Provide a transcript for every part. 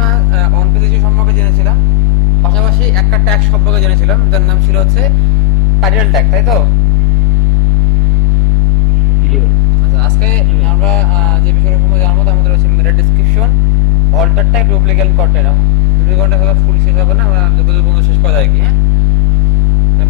আমরা on page issue সম্পর্কে জেনেছিলাম, পাশাপাশি একটা ট্যাগ সম্পর্কে জেনেছিলাম, যার নাম ছিল হচ্ছে টাইটেল ট্যাগ, তাই তো? আচ্ছা, আজকে আমরা যে বিষয়টা সম্পর্কে জানবো তার মধ্যে রয়েছে meta description, alt tag, duplicate content. 2 ঘন্টা হলো ফুল শেষ হবে না, আমরা যতদূর পর্যন্ত শেষ করা যায় কি। হ্যাঁ,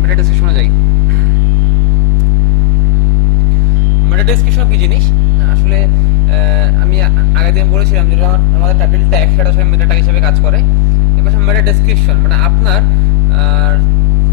মেটা ডেসক্রিপশনে যাই। মেটা ডেসক্রিপশন কি জিনিস? আসলে আমি আগের দিন বলেছিলাম যেটা আমাদের টাইটেল ট্যাগ, সেটা আসলে মেটা ট্যাগ হিসেবে কাজ করে। এবার মেটা ডেসক্রিপশন মানে আপনার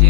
যে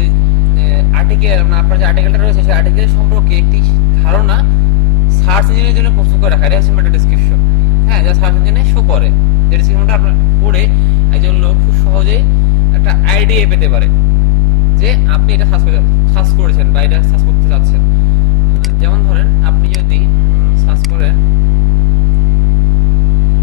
আর্টিকেল, মানে আপনার যে আর্টিকেলটা রয়েছে সেই আর্টিকেল সম্পর্কে একটি ধারণা সার্চ ইঞ্জিনের জন্য প্রস্তুত করে রাখা, এটা হচ্ছে মেটা ডেসক্রিপশন। হ্যাঁ, যা সার্চ ইঞ্জিনে শো করে, যে ডেসক্রিপশনটা আপনার পড়ে একজন লোক খুব সহজেই একটা আইডিয়া পেতে পারে যে আপনি এটা সার্চ করেছেন বা এটা সার্চ করতে চাচ্ছেন। যেমন ধরেন আপনি যদি সার্চ করেন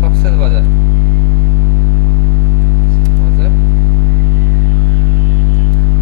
কক্সবাজার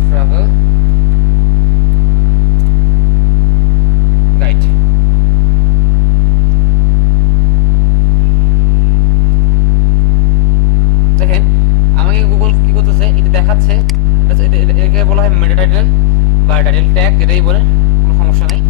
ট্রাভেল গাইড, দেখেন আমাকে গুগল কি করতেছে, এটা দেখাচ্ছে, এটাকে বলা হয় মেটা টাইটেল বা টাইটেল ট্যাগ, এটাই বলে, কোনো সমস্যা নাই।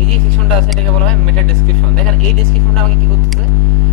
এই যে সেকশনটা আছে এটাকে বলা হয় মেটা ডেসক্রিপশন। দেখেন এই ডেসক্রিপশনটা আমাকে কি করতেছে,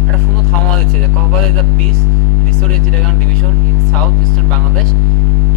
একটা সুন্দর ধারণা দিচ্ছে যে Cox's Bazar is the beach resort in Chittagong division in south eastern Bangladesh.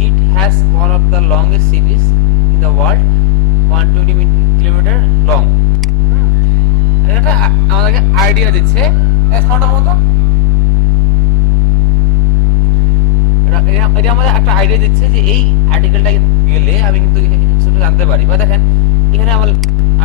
It has one of the longest sea beach in the world, 120 kilometre long. এটা আমাদেরকে আইডিয়া দিচ্ছে, সাউন্ডটা মতো এটা আমাদের একটা আইডিয়া দিচ্ছে যে এই আর্টিকেলটা গেলে আমি কিন্তু কিছু জানতে পারি। বা দেখেন এখানে আমার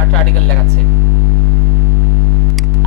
একটা আর্টিকেল লেখাচ্ছে,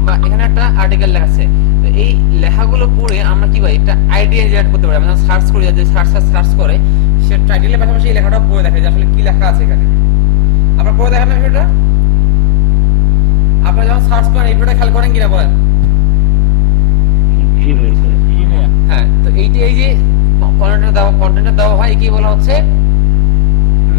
বা এখানে একটা আর্টিকেল লেখাচ্ছে, তো এই লেখাগুলো পড়ে আমরা কি ভাই একটা আইডিয়া জেনারেট করতে পারি। আমরা সার্চ করি, যে সার্চ করে সে টাইটেলের পাশাপাশি এই লেখাটা পড়ে দেখে যে আসলে কি লেখা আছে এখানে। আপনারা পড়ে দেখেন না সেটা? আপনারা যখন সার্চ করেন এই ভিডিওটা খেয়াল করেন কিনা বলেন? হ্যাঁ, তো এইটা এই যে কন্টেন্টটা দেওয়া হয় কি বলা হচ্ছে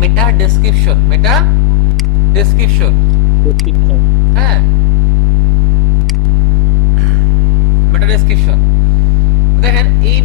মেটা ডেসক্রিপশন। মেটা ডেসক্রিপশন, হ্যাঁ, মেটা ডেসক্রিপশন। দেখেন এই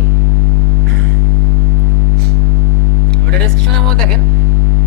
মেটা ডেসক্রিপশনের মধ্যে দেখেন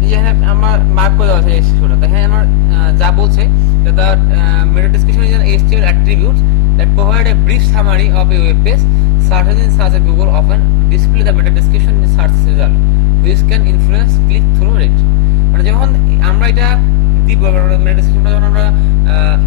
যেখানে আমার মার্ক করে দেওয়া আছে এই সেকশনটা, দেখেন আমার যা বলছে that meta description is an HTML attribute that provide a brief summary of a web page. Search engines such as Google often display the meta description in search result, which can influence click through rate. মানে যখন আমরা এটা দিব মেটা ডেসক্রিপশনটা, যখন আমরা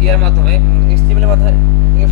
ইয়ার মাধ্যমে HTML এর মাধ্যমে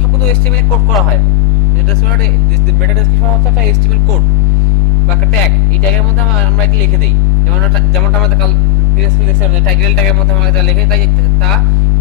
সব কিছু HTML কোড করা হয়, মেটা ডেসক্রিপশন হচ্ছে একটা HTML কোড বা একটা ট্যাগ। এই ট্যাগের মধ্যে আমরা এটা লিখে দেই, যেমনটা আমাদের কাল প্রিভিয়াসলি দেখছিলাম যে টাইটেল ট্যাগের মধ্যে আমরা এটা লিখে তাই তা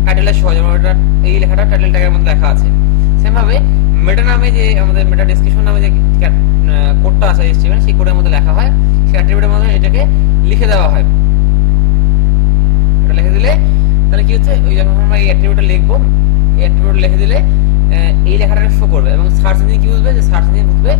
টাইটেলের সহজ, যেমন এটা এই লেখাটা টাইটেল ট্যাগের মধ্যে লেখা আছে। সেম ভাবে মেটা নামে যে আমাদের মেটা ডেসক্রিপশন নামে যে কোডটা আছে HTML, সেই কোডের মধ্যে লেখা হয়, সেই অ্যাট্রিবিউটের মধ্যে এটাকে লিখে দেওয়া হয়। এটা লিখে দিলে তাহলে কি হচ্ছে, ওই যখন আমরা এই অ্যাট্রিবিউটটা লিখবো, এই অ্যাট্রিবিউট লিখে দিলে এই লেখাটা শো করবে, এবং সার্চ ইঞ্জিন কি বুঝবে, যে সার্চ ইঞ্জিন বুঝবে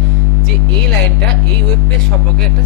যে এই লাইনটা এই ওয়েব পেজ সম্পর্কে একটা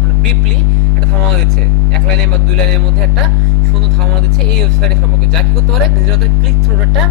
মানে ব্রিফলি একটা ধারণা দিচ্ছে, 1 লাইনের বা 2 লাইনের মধ্যে একটা সুন্দর ধারণা দিচ্ছে এই ওয়েবসাইটের সম্পর্কে, যা কি করতে পারে নিজেদের ক্লিক থ্রু রেটটা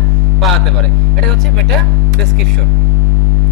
বাড়াতে পারে। এটা হচ্ছে মেটা ডেসক্রিপশন।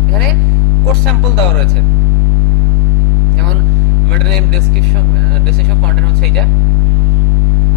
এখানে কোড স্যাম্পল দেওয়া রয়েছে, যেমন মেটা নেম ডেসক্রিপশন কন্টেন্ট হচ্ছে এইটা,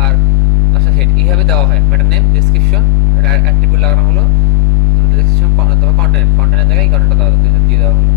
আর তার হেড এইভাবে দেওয়া হয় মেটা নেম ডেসক্রিপশন, এটা অ্যাট্রিবিউট লাগানো হলো, ডেসক্রিপশন অথবা কন্টেন্টের জায়গায় কন্টেন্টটা দিয়ে দেওয়া হলো,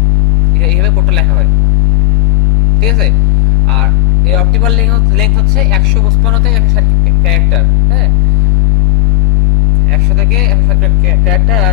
এইভাবে কোডটা লেখা হয়, ঠিক আছে। আর এই অপটিমাল লেংথ হচ্ছে 155 থেকে 160 ক্যারেক্টার, হ্যাঁ, 100 থেকে 160 ক্যারেক্টার,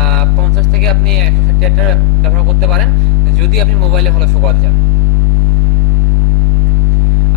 আর 50 থেকে আপনি 160 ক্যারেক্টার ব্যবহার করতে পারেন যদি আপনি মোবাইলে ভালো শো করতে চান।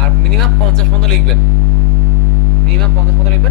আর মিনিমাম 50 পর্যন্ত লিখবেন,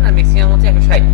আর ম্যাক্সিমাম হচ্ছে 160,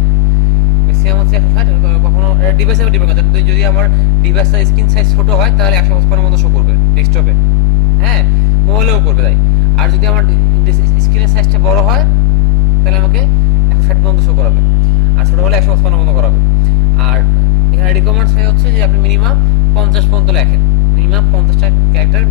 কখনো ডিভাইসে ডিপেন্ড করে। যদি আমার ডিভাইসটা স্ক্রিন সাইজ ছোট হয় তাহলে 155 মতো শো করবে ডেস্কটপে, হ্যাঁ, মোবাইলেও করবে তাই। আর যদি আমার স্ক্রিনের সাইজটা বড় হয় তাহলে আমাকে 160 পর্যন্ত শো করাবে, আর ছোট হলে 155 পর্যন্ত করাবে। আর এখানে রিকমেন্ড হয় হচ্ছে যে আপনি মিনিমাম 50 পর্যন্ত লেখেন, মিনিমাম 50টা ক্যারেক্টার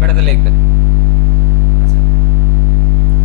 মেটাতে লিখবেন। আচ্ছা,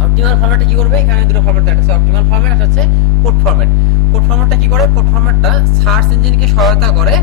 অপটিমাল ফরম্যাটে কি করবে, এখানে দুটো ফরম্যাট আছে, অপটিমাল ফরম্যাট আর হচ্ছে কোড ফরম্যাট। কোড ফরম্যাটটা কি করে, কোড ফরম্যাটটা সার্চ ইঞ্জিনকে সহায়তা করে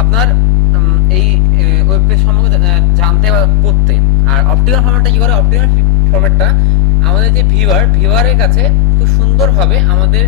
আপনার এই ওয়েব পেজ সম্পর্কে অপটিমাল ফরম্যাটটা কি করে, অপটিমাল ফরম্যাটটা আমাদের যে ভিউয়ারের কাছে খুব সুন্দরভাবে আমাদের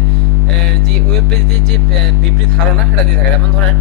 যে ওয়েব পেজের যে বিপরীত ধারণা সেটা দিয়ে থাকে। যেমন ধরেন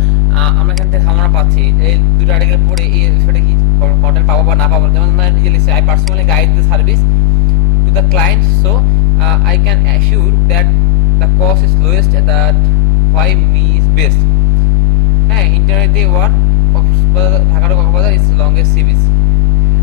আমরা এখান থেকে ধারণা পাচ্ছি এই দুটো আর্টিকেল পড়ে এই সেটা কি কন্টেন্ট পাবো বা না পাবো। যেমন ধরেন নিজে লিখছে I personally guide the service to the client, so I can assure that the cost is lowest, that why me is best. হ্যাঁ, ইন্টারনেট দিয়ে one Dhaka to Cox's Bazar is longest sea beach.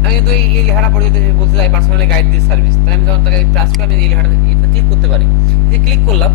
আমি কিন্তু এই লেখাটা পড়ে যদি বলতে চাই পার্সোনালি গাইড দিস সার্ভিস, তাহলে আমি যখন তাকে ট্রাস্ট করে আমি এই লেখাটা ক্লিক করতে পারি। যে ক্লিক করলাম,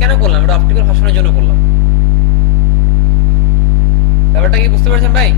কেন করলাম? এটা অপটিক্যাল ভার্সনের জন্য করলাম। ব্যাপারটা কি বুঝতে পারছেন ভাই?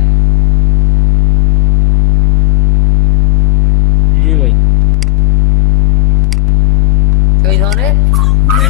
জি ভাই। তো এই ধরনের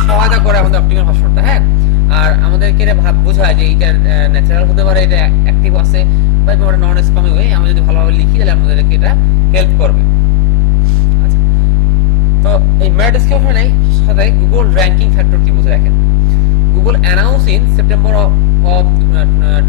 সহায়তা করে আমাদের অপটিক্যাল ভার্সনটা। হ্যাঁ, আর আমাদেরকে এটা বোঝায় যে এটা ন্যাচারাল হতে পারে, এটা অ্যাক্টিভ আছে বা এটা নন স্প্যামি ওয়ে। আমরা যদি ভালোভাবে লিখি তাহলে আমাদেরকে এটা হেল্প করবে। আচ্ছা, তো এই মেটা ডেসক্রিপশনের সাথে গুগল র্যাঙ্কিং ফ্যাক্টর কি বোঝায় দেখেন। Google announce in September of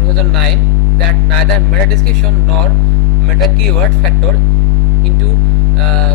2009 that neither meta description nor meta keyword factor into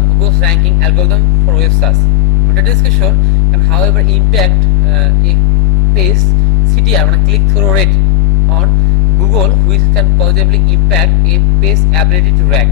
Google's ranking algorithm for web search. Meta description can however impact a page CTR, click-through rate on Google, which can positively impact a page's ability to rank.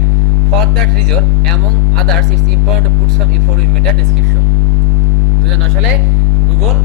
For that reason, among others, it's important to put some effort in meta description. 2009 সালে Google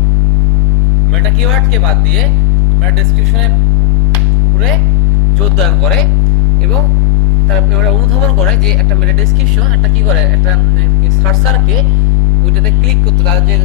মেটা কিওয়ার্ডকে বাদ দিয়ে মেটা ডেসক্রিপশনের উপরে জোর দান করে এবং তারপরে অনুধাবন করে যে একটা মেটা ডেসক্রিপশন একটা কি করে, একটা সার্চারকে ওইটাতে ক্লিক করতে, তাদের যে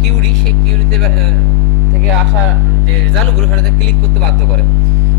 কিউরি সেই কিউরিতে থেকে আসা যে রেজাল্টগুলো সেটাতে ক্লিক করতে বাধ্য করে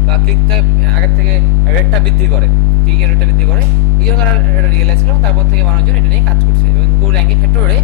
বা ক্লিকটা আগের থেকে রেটটা বৃদ্ধি করে, ক্লিকের রেটটা বৃদ্ধি করে। এই জন্য তারা এটা রিয়েলাইজ করলো, তারপর থেকে মানুষজন এটা নিয়ে কাজ করছে এবং গুগল র্যাঙ্কিং ফ্যাক্টরে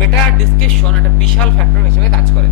মেটা ডেসক্রিপশন একটা বিশাল ফ্যাক্টর হিসেবে কাজ করে।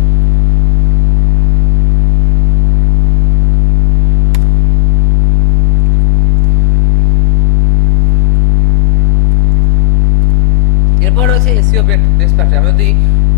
এরপর হচ্ছে এসইও বেস্ট প্র্যাকটিস। আমরা যদি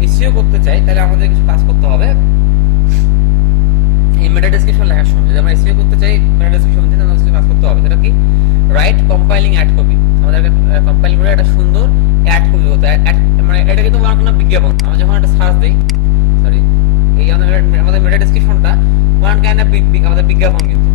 এসইও করতে চাই তাহলে আমাদের কিছু কাজ করতে হবে এই মেটা ডেসক্রিপশন লেখার সময়। যদি আমরা এসইও করতে চাই মেটা ডেসক্রিপশন দিতে আমাদের কিছু কাজ করতে হবে। সেটা কি? Right compiling ad copy. আমাদেরকে কম্পাইল করে একটা সুন্দর অ্যাড কপি হতে হয়। মানে এটা কিন্তু কোনো বিজ্ঞাপন। আমরা যখন একটা সার্চ দিই, সরি, এই আমাদের মেটা ডেসক্রিপশনটা ওয়ান কাইন্ড অফ আমাদের বিজ্ঞাপন। কিন্তু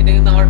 এটা কিন্তু আমার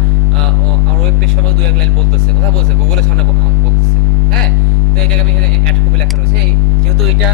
ওয়েব পেজ সম্পর্কে 2-1 লাইন বলতেছে, কথা বলছে, গুগলের সামনে বলতেছে। হ্যাঁ, তো এটাকে আমি এখানে অ্যাড কপি লেখা রয়েছে। যেহেতু এটা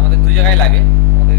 আমাদের দুই জায়গায় লাগে, আমাদের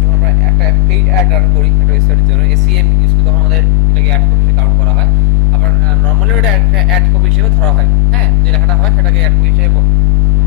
যখন আমরা একটা পেইড অ্যাড রান করি একটা ওয়েবসাইটের জন্য এসইএম ইউজ করি, তখন আমাদের এটাকে অ্যাড কপি কাউন্ট করা হয়। আবার নর্মালি ওটা একটা অ্যাড কপি হিসেবে ধরা হয়। হ্যাঁ, যে লেখাটা হয় সেটাকে অ্যাড কপি হিসেবে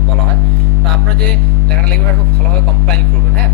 বলা হয়। তো আপনারা যে লেখাটা লিখবেন খুব ভালোভাবে কম্পাইল করবেন। হ্যাঁ,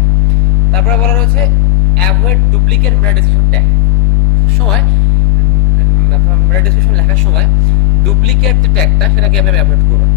তারপরে বলা রয়েছে অ্যাভয়েড ডুপ্লিকেট মেটা ডেসক্রিপশন ট্যাগ। সময় মেটা ডেসক্রিপশন লেখার সময় ডুপ্লিকেট যে ট্যাগটা সেটাকে আপনি অ্যাভয়েড করবেন।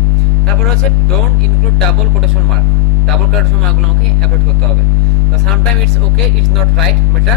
তারপরে হচ্ছে don't include double quotation mark. Double quotation মার্কগুলো আমাকে অ্যাভয়েড করতে হবে। তো sometime it's okay, it's not right meta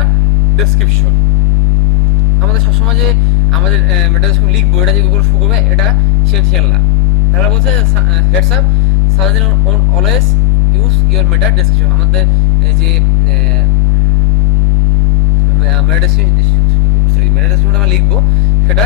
description. আমাদের সবসময় যে আমাদের মেটা ডেসক্রিপশন লিখবো এটা যে গুগল শো করবে এটা এসেনশিয়াল না। তাহলে বলছে heads up, suggestion always use your meta description. আমাদের যে মেটা ডেসক্রিপশন আমরা লিখবো সেটা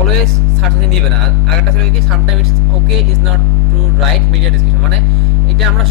অলওয়েজ সার্চ ইঞ্জিন নিবে না। আগেরটা ছিল কি sometime it's okay is not to write media description. মানে এটা আমরা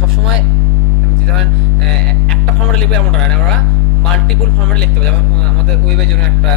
সবসময় ধরেন একটা ফরম্যাটে লিখবো এমনটা নয়, আমরা মাল্টিপল ফরম্যাটে লিখতে হবে। যেমন আমাদের ওয়েবের জন্য একটা,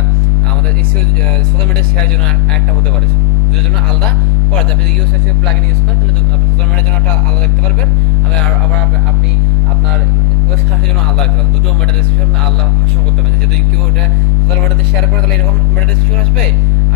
আমাদের এসইও সোশ্যাল মিডিয়া শেয়ারের জন্য একটা হতে পারে, দুটোর জন্য আলাদা করা যাবে। যদি ইউএসএসইও প্লাগইন ইউজ করেন তাহলে সোশ্যাল মিডিয়ার জন্য একটা আলাদা লিখতে পারবেন, আবার আপনি আপনার ওয়েবসাইটের জন্য আলাদা লিখতে পারবেন। দুটো মেটা ডেসক্রিপশন আলাদা ভাষণ করতে পারবেন। যদি কেউ এটা সোশ্যাল মিডিয়াতে শেয়ার করে তাহলে এরকম মেটা ডেসক্রিপশন আসবে,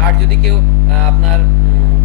আর যদি কেউ আপনার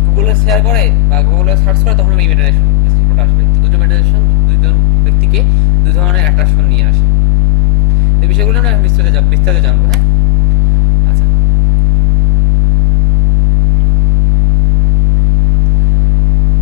গুগলে শেয়ার করে বা গুগলে সার্চ করে তখন এই মেটা ডেসক্রিপশনটা আসবে। দুটো মেটা ডেসক্রিপশন দুইজন ব্যক্তিকে দুই ধরনের অ্যাট্রাকশন নিয়ে আসে। এই বিষয়গুলো আমরা বিস্তারিত জানবো। হ্যাঁ, আচ্ছা,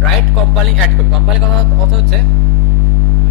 right compiling ad copy. Compiling কথা হচ্ছে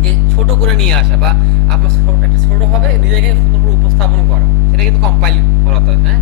যে ছোট করে নিয়ে আসা বা আপনার একটা ছোট ভাবে নিজেকে সুন্দর করে উপস্থাপন করা, সেটা কিন্তু কম্পাইল করা হয়। হ্যাঁ,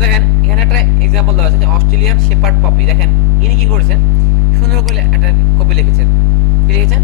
দেখেন এখানে একটা এক্সাম্পল দেওয়া আছে যে অস্ট্রেলিয়ান শেপার্ড পপি। দেখেন ইনি কি করেছেন, সুন্দর করে একটা কপি লিখেছেন। কি লিখেছেন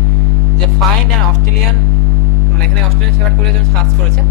যে ফাইন্ড অ্যান অস্ট্রেলিয়ান, মানে এখানে অস্ট্রেলিয়ান শেপার্ড করে সার্চ করেছেন,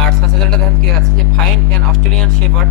আর সার্চ রেজাল্টটা দেখেন কি আছে যে find an Australian shepherd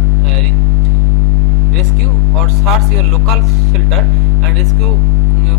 rescue or search your local shelter and rescue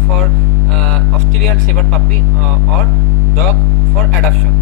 for Australian Shepherd puppy or dog for adoption.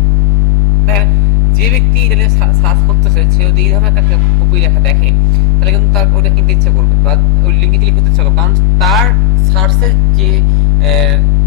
যে ব্যক্তি এটা সার্চ করতেছে সে যদি এই ধরনের একটা কপি লেখা দেখে তাহলে কিন্তু তার ওটা কিনতে ইচ্ছা করবে বা ওই লিঙ্কে ক্লিক করতে ইচ্ছা করবে, কারণ তার সার্চের যে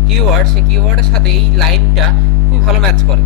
কিওয়ার্ড সেই কিওয়ার্ডের সাথে এই লাইনটা খুব ভালো ম্যাচ করে।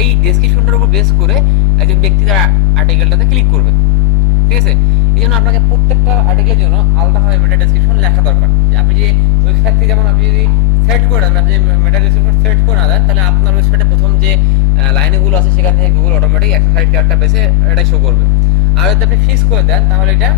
এই ডেসক্রিপশনটার উপর বেস করে একজন ব্যক্তি তার আর্টিকেলটাতে ক্লিক করবে। ঠিক আছে, এই জন্য আপনাকে প্রত্যেকটা আর্টিকেলের জন্য আলাদাভাবে মেটা ডেসক্রিপশন লেখা দরকার। আপনি যে ওয়েবসাইট থেকে যেমন আপনি যদি সেট করে দেন, আপনি মেটা ডেসক্রিপশন সেট করে না দেন, তাহলে আপনার ওয়েবসাইটে প্রথম যে লাইনগুলো আছে সেখান থেকে গুগল অটোমেটিক একটা ক্যারেক্টারটা বেছে এটা শো করবে। আর যদি আপনি ফিক্স করে দেন তাহলে এটা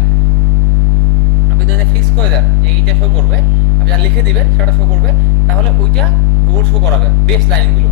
আপনি যদি ফিক্স করে দেন যে এইটা শো করবে, আপনি যা লিখে দিবেন সেটা শো করবে, তাহলে ওইটা গুগল শো করাবে বেস্ট লাইনগুলো।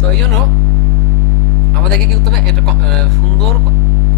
তো এই জন্য আমাদেরকে কি করতে হবে, একটা সুন্দর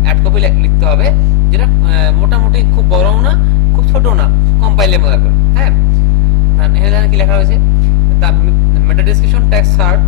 অ্যাড কপি লিখতে হবে, যেটা মোটামুটি খুব বড়ও না খুব ছোট না, কম্পাইলের মতো লাগবে। হ্যাঁ, এখানে কি লেখা হয়েছে, the meta description text search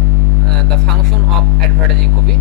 the function of advertising copy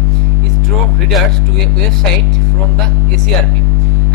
is draw readers to a website from the ACRP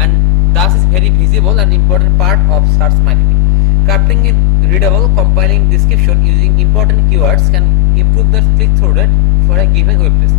and thus is very visible and important part of search marketing. Crafting a readable compiling description using important keywords can improve the click-through rate for a given web page.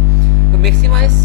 To maximize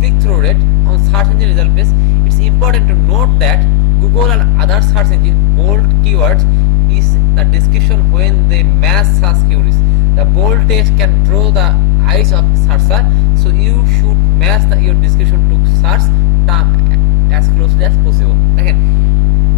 click-through rate on search engine result page, it's important to note that Google and other search engines bold keywords is the description when they match search queries. The bold text can draw the eyes of searcher, so you should match your description to search term as closely as possible. দেখেন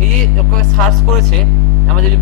এই যে যখন search করেছে, আমরা যদি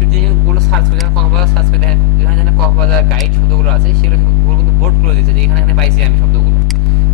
গুলো search করি, Cox's Bazar search করে দেখেন যেখানে যেখানে কক্সবাজার গাইড শব্দগুলো আছে সেগুলো গুগল কিন্তু বোর্ড করে দিয়েছে যে এখানে এখানে পাইছি আমি শব্দগুলো।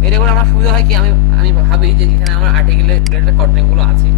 এটা করে আমার সুবিধা হয় কি, আমি ভাবি যে এখানে আমার আর্টিকেলের রিলেটেড কন্টেন্টগুলো আছে,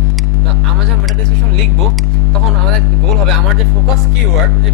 তো আমরা যখন মেটা ডেসক্রিপশন লিখবো তখন আমাদের গোল হবে আমার যে ফোকাস কিওয়ার্ড, যে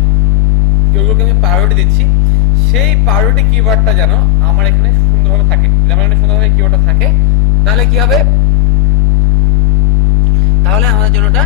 কিওয়ার্ডগুলোকে আমি প্রায়োরিটি দিচ্ছি, সেই প্রায়োরিটি কিওয়ার্ডটা যেন আমার এখানে সুন্দরভাবে থাকে। যদি আমার এখানে সুন্দরভাবে কিওয়ার্ডটা থাকে তাহলে কি হবে, তাহলে আমাদের জন্য এটা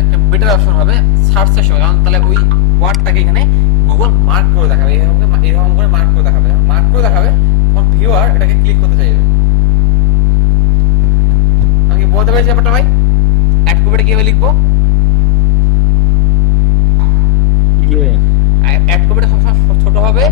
একটা বেটার অপশন হবে সার্চের সময়, কারণ তাহলে ওই ওয়ার্ডটাকে এখানে গুগল মার্ক করে দেখাবে, এরকম করে মার্ক করে দেখাবে, মার্ক করে দেখাবে তখন ভিউয়ার এটাকে ক্লিক করতে চাইবে। আমি বলতে পারছি ব্যাপারটা ভাই, অ্যাড কপিটা কিভাবে লিখবো, অ্যাড কপিটা সবসময় ছোট হবে,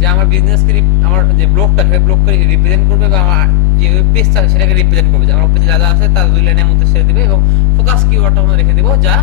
যে আমার বিজনেসকে আমার যে ব্লগটা সেই ব্লগকে রিপ্রেজেন্ট করবে বা আমার যে পেজটা সেটাকে রিপ্রেজেন্ট করবে, আমার পেজে যা যা আছে তার 2 লাইনের মধ্যে ছেড়ে দিবে এবং ফোকাস কিওয়ার্ডটা আমরা রেখে দেবো যা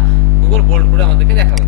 গুগল বোল্ড করে আমাদেরকে দেখাবে।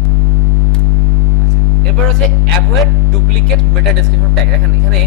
এরপর হচ্ছে অ্যাভয়েড ডুপ্লিকেট মেটা ডেসক্রিপশন ট্যাগ। দেখেন এখানে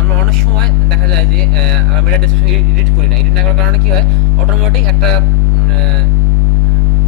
আমরা অনেক সময় দেখা যায় যে মেটা ডেসক্রিপশন এডিট করি না, এডিট না করার কারণে কি হয়, অটোমেটিক একটা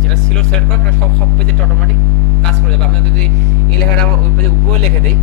যেটা ছিল সেট করা সব পেজে অটোমেটিক কাজ করে যাবে। আমরা যদি এই লেখাটা আমরা ওই পেজে উপরে লিখে দিই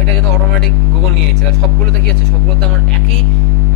এটা কিন্তু অটোমেটিক গুগল নিয়ে নিচ্ছে, আর সবগুলোতে কি হচ্ছে, সবগুলোতে আমার একই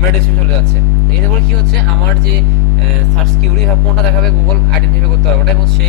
মেটা ডেসক্রিপশন চলে যাচ্ছে। এতে করে কি হচ্ছে, আমার যে সার্চ কিউরি বা কোনটা দেখাবে গুগল আইডেন্টিফাই করতে পারবে না এবং সে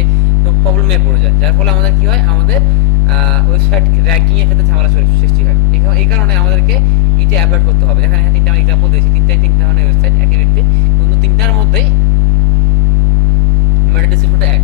প্রবলেমে পড়ে যায়, যার ফলে আমাদের কি হয়, আমাদের ওয়েবসাইট র্যাঙ্কিং এর ক্ষেত্রে ঝামেলা সৃষ্টি হয়। এই কারণে আমাদেরকে এটা অ্যাভয়েড করতে হবে। এখানে 3টা আমি এক্সাম্পল দিয়েছি, 3টা ধরনের ওয়েবসাইট একই ব্যক্তি, কিন্তু 3টার মধ্যেই মেটা ডেসক্রিপশনটা এক,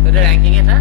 তো এটা র্যাঙ্কিং এ একটা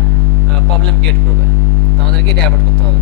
প্রবলেম ক্রিয়েট করবে, তো আমাদেরকে এটা অ্যাভয়েড করতে হবে।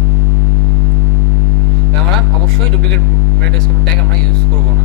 আমরা অবশ্যই ডুপ্লিকেট মেটা ডেসক্রিপশন ট্যাগ আমরা ইউজ করব না,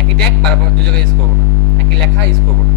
একই ট্যাগ বারবার 2 জায়গায় ইউজ করব না, একই লেখা ইউজ করব না।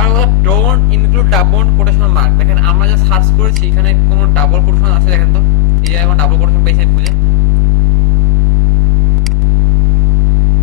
আমরা ডোন্ট ইনক্লুড ডাবল কোটেশনাল মার্ক। দেখেন আমরা যা সার্চ করেছি এখানে কোনো ডাবল কোটেশন আছে, দেখেন তো এই জায়গায় ডাবল কোটেশন পেয়েছি খুঁজে,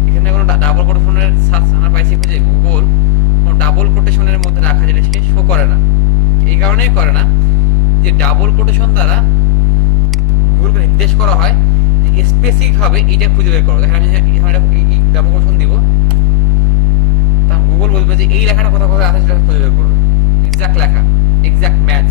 এখানে কোনো ডাবল কোটেশনের সার্চ আমরা পাইছি খুঁজে, গুগল কোনো ডাবল কোটেশনের মধ্যে রাখা জিনিসকে শো করে না। এই কারণেই করে না যে ডাবল কোটেশন দ্বারা গুগলকে নির্দেশ করা হয় যে স্পেসিফিক ভাবে এটা খুঁজে বের করো। দেখেন আমি ডাবল কোটেশন দিব, তখন গুগল বলবে যে এই লেখাটা কোথাও কোথাও আছে সেটা খুঁজে বের করবে, এক্সাক্ট লেখা, এক্সাক্ট ম্যাচ।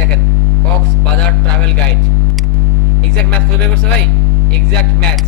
দেখেন Cox's Bazar travel guide, exact match খুঁজে বের করছে ভাই, এক্সাক্ট ম্যাচ।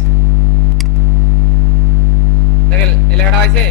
দেখেন এই লেখাটা পাইছে,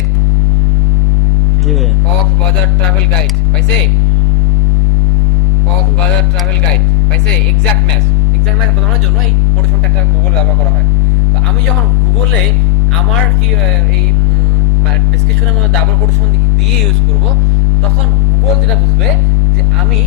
কক্সবাজার ট্রাভেল গাইড পাইছে, কক্সবাজার ট্রাভেল গাইড পাইছে, এক্সাক্ট ম্যাচ। এক্সাক্ট ম্যাচ বোঝানোর জন্য এই কোটেশন ট্যাগটা গুগল ব্যবহার করা হয়। তো আমি যখন গুগলে আমার কি এই ডেসক্রিপশনের মধ্যে ডাবল কোটেশন দিয়ে ইউজ করব, তখন গুগল যেটা বুঝবে যে আমি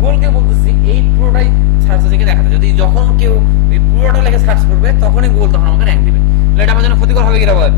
গুগলকে বলতেছি এই পুরোটাই সার্চ ইঞ্জিনকে দেখাতে। যদি যখন কেউ এই পুরোটা লেগে সার্চ করবে তখনই গুগল তখন আমাকে র্যাঙ্ক দিবে। এটা আমার জন্য ক্ষতিকর হবে কিনা বল?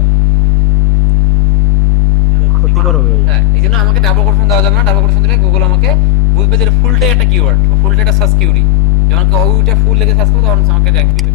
ক্ষতিকর হবে। হ্যাঁ, এই জন্য আমাকে ডাবল কোটেশন দেওয়া যাবে না। ডাবল কোটেশন দিলে গুগল আমাকে বুঝবে যে ফুলটাই একটা কিওয়ার্ড, ফুলটা একটা সার্চ কিউরি। যখন কেউ ওইটা ফুল লেগে সার্চ করবে তখন আমাকে র্যাঙ্ক দিবে।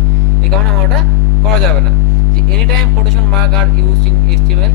এই কারণে আমার ওটা করা যাবে না। যে any time quotation mark are used in HTML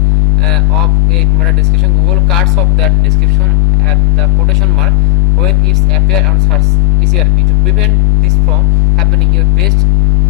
of a meta description, Google cuts off that description at the quotation mark when it's appear on search ECRP. To prevent this from happening, your best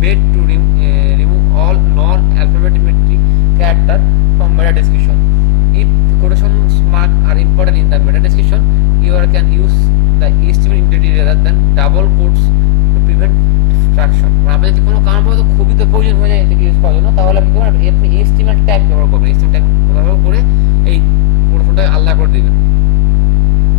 bet to remove all non-alphabetic character from meta description. If quotation marks are important in the meta description, you can use the HTML entity rather than double quotes to prevent distraction. আপনি যদি কোনো কারণবশত খুবই তো প্রয়োজন হয়ে যায় এটাকে ইউজ করার জন্য, তাহলে আপনি করবেন আপনি HTML ট্যাগ ব্যবহার করবেন। HTML ট্যাগ ব্যবহার করে এই কোটেশনটা আলাদা করে দিবেন।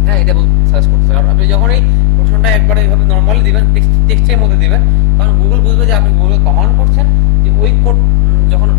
হ্যাঁ, এটা সার্চ করতে হবে। আপনি যখন এই কোটেশনটা একবার এইভাবে নরমালি দিবেন, টেক্সটের মধ্যে দিবেন, তখন গুগল বুঝবে যে আপনি গুগল কমান্ড করছেন, যে ওই কোড যখন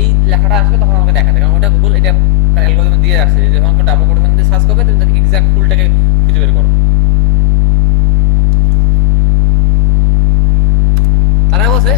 এই লেখাটা আসবে তখন আমাকে দেখাতে। কারণ ওটা গুগল এটা তার অ্যালগরিদম দিয়ে রাখছে যে যখন ডাবল কোটেশন দিয়ে সার্চ করবে তুমি তাকে এক্সাক্ট ফুলটাকে খুঁজে বের করো। তারা বলছে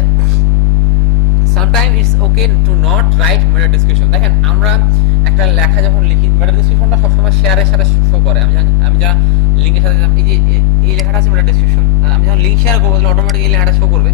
sometimes it's okay to not write meta description. দেখেন আমরা একটা লেখা যখন লিখি, মেটা ডেসক্রিপশনটা সবসময় শেয়ারের সাথে শো করে। আমি যা লিঙ্কের সাথে এই যে এই লেখাটা আছে মেটা ডেসক্রিপশন, আমি যখন লিঙ্ক শেয়ার করবো অটোমেটিক এই লেখাটা শো করবে।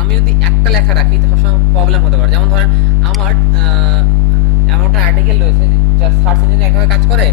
আমি যদি একটা লেখা রাখি তো সবসময় প্রবলেম হতে পারে। যেমন ধরেন আমার এমন একটা আর্টিকেল রয়েছে যা সার্চ ইঞ্জিনে একভাবে কাজ করে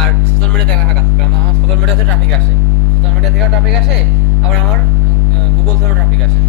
আর সোশ্যাল মিডিয়াতে একভাবে কাজ করে। আমার সোশ্যাল মিডিয়াতে ট্রাফিক আসে, সোশ্যাল মিডিয়া থেকেও ট্রাফিক আসে, আবার আমার গুগল থেকেও ট্রাফিক আসে।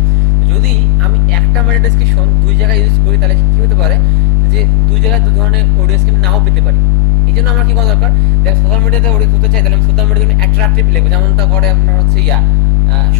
যদি আমি একটা মেটা ডেসক্রিপশন দুই জায়গায় ইউজ করি তাহলে কি হতে পারে যে দুই জায়গায় দু ধরনের অডিয়েন্সকে নাও পেতে পারি। এই জন্য আমার কি করা দরকার, সোশ্যাল মিডিয়াতে অডিয়েন্স হতে চাই তাহলে আমি সোশ্যাল মিডিয়াতে অ্যাট্রাকটিভ লিখবো। যেমনটা করে আপনার হচ্ছে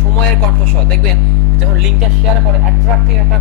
সময়ের কণ্ঠস্বর, দেখবেন যখন লিঙ্কটা শেয়ার করে অ্যাট্রাকটিভ একটা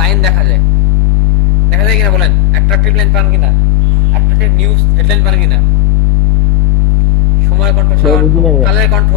লাইন দেখা যায় কিনা বলেন? অ্যাট্রাকটিভ লাইন পান কিনা? অ্যাট্রাকটিভ নিউজ হেডলাইন পান কিনা? সময়ের কণ্ঠস্বর, কালের কণ্ঠ,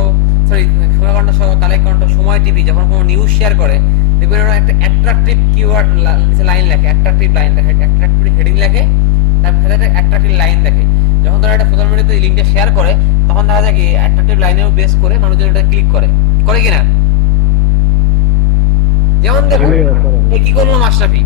সরি সময় কণ্ঠ, কালের কণ্ঠ, সময় টিভি যখন কোনো নিউজ শেয়ার করে দেখবেন ওরা একটা অ্যাট্রাকটিভ কিওয়ার্ড লাইন লেখে, অ্যাট্রাকটিভ লাইন লেখে, অ্যাট্রাকটিভ হেডিং লেখে, তার সাথে একটা অ্যাট্রাকটিভ লাইন দেখে। যখন তারা একটা সোশ্যাল মিডিয়াতে লিঙ্কটা শেয়ার করে তখন দেখা যায় কি অ্যাট্রাকটিভ লাইনেও বেস করে মানুষজন এটা ক্লিক করে কিনা? যেমন দেখুন এ কি করলো মাশরাফি,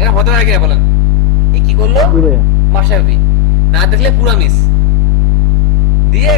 এরা হতে পারে কিনা বলেন? এ কি করলো মাশরাফি, না দেখলে পুরো মিস দিয়ে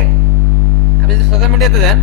আপনি যদি সোশ্যাল মিডিয়াতে দেন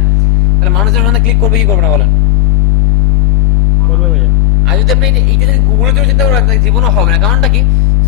তাহলে মানুষজন ওখানে ক্লিক করবে কি করবে না বলেন? আর যদি আপনি এইটা যদি গুগলে জন্য চিন্তা করেন জীবনও হবে না। কারণটা কি,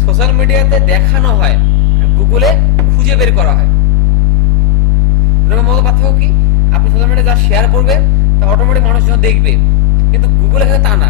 সোশ্যাল মিডিয়াতে দেখানো হয়, গুগলে খুঁজে বের করা হয়। মতো পার্থক্য কি, আপনি সোশ্যাল মিডিয়া যা শেয়ার করবেন তা অটোমেটিক মানুষজন দেখবে, কিন্তু গুগলের ক্ষেত্রে তা না।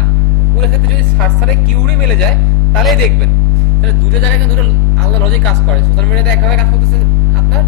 গুগলের ক্ষেত্রে যদি সার্চে কিউরি মিলে যায় তাহলেই দেখবেন। তাহলে দুটো জায়গায় কিন্তু দুটো আলাদা লজিক কাজ করে। সোশ্যাল মিডিয়াতে একভাবে কাজ করতেছে আপনার,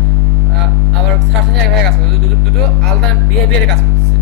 আবার সার্চ ইঞ্জিনে একভাবে কাজ করতেছে, দুটো আলাদা বিহেভিয়ারে কাজ করতেছে।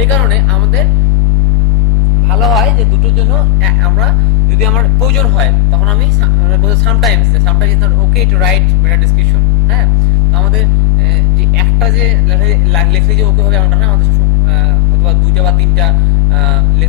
এই কারণে আমাদের ভালো হয় যে দুটোর জন্য আমরা যদি আমার প্রয়োজন হয় তখন আমি সামটাইমস ওকে টু রাইট মেটা ডেসক্রিপশন। হ্যাঁ, আমাদের যে একটা যে লেখে যে ওকে হবে এমনটা না, আমাদের অথবা দুইটা বা তিনটা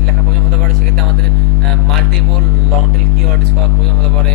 লেখা প্রয়োজন হতে পারে। সেক্ষেত্রে আমাদের মাল্টিপল লং টেল কিওয়ার্ড করা প্রয়োজন হতে পারে।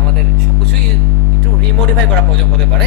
আমাদের সবকিছুই একটু রিমোডিফাই করা প্রয়োজন হতে পারে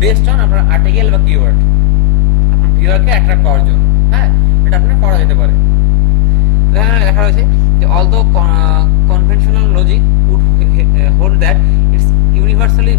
বেসড অন আপনার আর্টিকেল বা কিওয়ার্ড, আপনার ভিউয়ারকে অ্যাট্রাক্ট করার জন্য। হ্যাঁ, এটা আপনার করা যেতে পারে। লেখা রয়েছে যে although conventional logic would hold that it's universally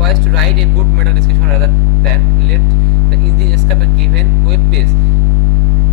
wise to write a good meta description rather than let the engine escape a given web page.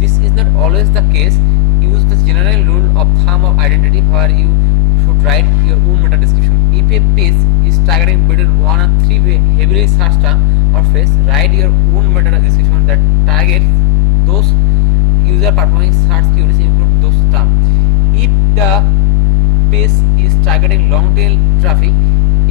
This is not always the case. Use the general rule of thumb of identity where you should write your own meta description. If a page is targeting between 1 and 3 heavily searched term or phrase, write your own meta description that targets those user performing search queries include those terms. If the page is targeting long tail traffic,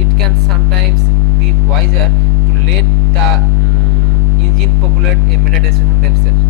it can sometimes be wiser to let the engine populate a meta description themselves.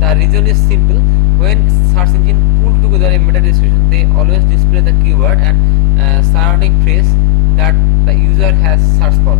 The reason is simple. When search engine pull together a meta description, they always display the keyword and surrounding phrase that the user has searched for.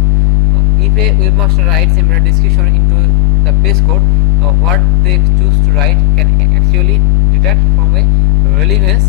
If a webmaster writes a meta description into the base code, what they choose to write can actually detract from a relevance.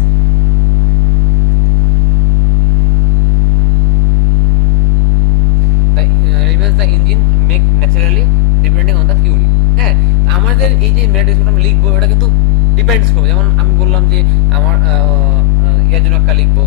The engine make naturally depending on the query. হ্যাঁ, আমাদের এই যে মেটা description আমরা লিখবো এটা কিন্তু depends করবে। যেমন আমি বললাম যে আমার ইয়ার জন্য একটা লিখবো,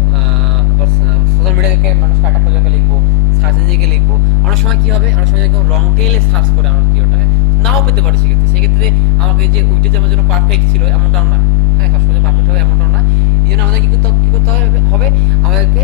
সোশ্যাল মিডিয়াকে মানুষ কাটা খোঁজাকে লিখবো, সার্চ ইঞ্জিনকে লিখবো। অনেক সময় কি হবে, অনেক সময় লং টেলে সার্চ করে আমার কিওয়ার্ডটাকে নাও পেতে পারে। সেক্ষেত্রে আমাকে যে ওইটা যে আমার জন্য পারফেক্ট ছিল এমনটাও না। হ্যাঁ, সবসময় পারফেক্ট হবে এমনটাও না। এই জন্য আমাদের কি করতে হবে আমাদেরকে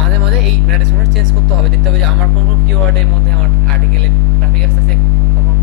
মাঝে মাঝে এই মেটা ডেসক্রিপশন চেঞ্জ করতে হবে। দেখতে হবে যে আমার কোন কোন কিওয়ার্ডের মধ্যে আমার আর্টিকেলে ট্রাফিক আসতেছে, তখন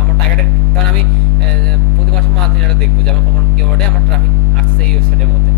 আমার টার্গেটের, কারণ আমি প্রতি মাসে মাঝে দেখবো যে আমার কোন কিওয়ার্ডে আমার ট্রাফিক আসছে এই ওয়েবসাইটের মধ্যে।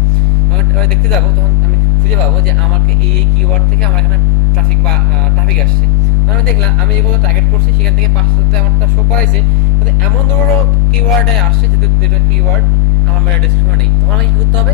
আমি দেখতে যাবো, তখন আমি খুঁজে পাবো যে আমাকে এই কিওয়ার্ড থেকে আমার এখানে ট্রাফিক আসছে। আমি দেখলাম আমি যেগুলো টার্গেট করছি সেখান থেকে 500 আমারটা শো করাইছে, কিন্তু এমন দুটো কিওয়ার্ডে আসছে যেটা কিওয়ার্ড আমার মেটা ডেসক্রিপশনে নেই। তখন আমি কি করতে হবে,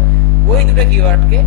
ওই দুটো কিওয়ার্ডকে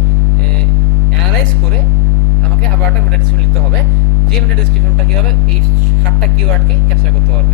অ্যানালাইজ করে আমাকে আবার একটা মেটা ডেসক্রিপশন লিখতে হবে, যে মেটা ডেসক্রিপশনটা কি হবে এই 7টা কিওয়ার্ডকে ক্যাপচার করতে পারবে।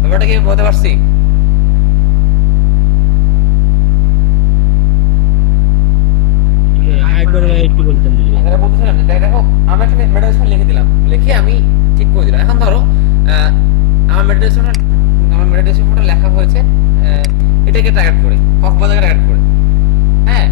ব্যাপারটা কি বলতে পারছি? আমি একটা মেটা ডেসক্রিপশন লিখে দিলাম, লিখে আমি ঠিক করে দিলাম। এখন ধরো আমার মেটা ডেসক্রিপশনটা লেখা হয়েছে এটাকে টার্গেট করে, কক্সবাজারকে টার্গেট করে। হ্যাঁ,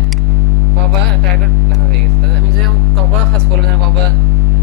কক্সবাজার টার্গেট লেখা হয়ে গেছে। তাহলে আমি যখন কক্সবাজার সার্চ করলাম, কক্সবাজার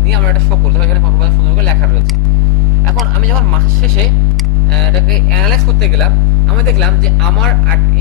নিয়ে আমার একটা শো করতে হবে, এখানে কক্সবাজার সুন্দর করে লেখা রয়েছে। এখন আমি যখন মাসের শেষে এটাকে অ্যানালাইজ করতে গেলাম, আমি দেখলাম যে আমার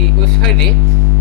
এই ওয়েবসাইটে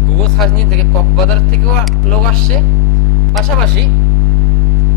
গুগল সার্চ ইঞ্জিন থেকে কক্সবাজার থেকেও লোক আসছে, পাশাপাশি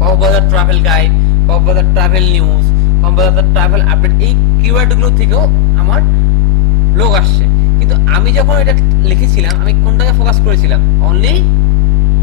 Cox's Bazar travel guide, Cox's Bazar travel news, Cox's Bazar travel update, এই কিওয়ার্ডগুলো থেকেও আমার লোক আসছে। কিন্তু আমি যখন এটা লিখেছিলাম আমি কোনটাকে ফোকাস করেছিলাম, অনলি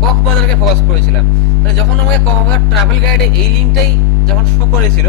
কক্সবাজারকে ফোকাস করেছিলাম। তাহলে যখন আমাকে কক্সবাজার ট্রাভেল গাইডে এই লিঙ্কটাই যখন শো করেছিল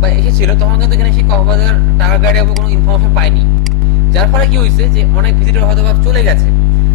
বা এসেছিল, তখন কিন্তু এখানে সেই কক্সবাজার ট্রাভেল গাইডে কোনো ইনফরমেশন পাইনি। যার ফলে কি হয়েছে যে অনেক ভিজিটর হয়তো বা চলে গেছে।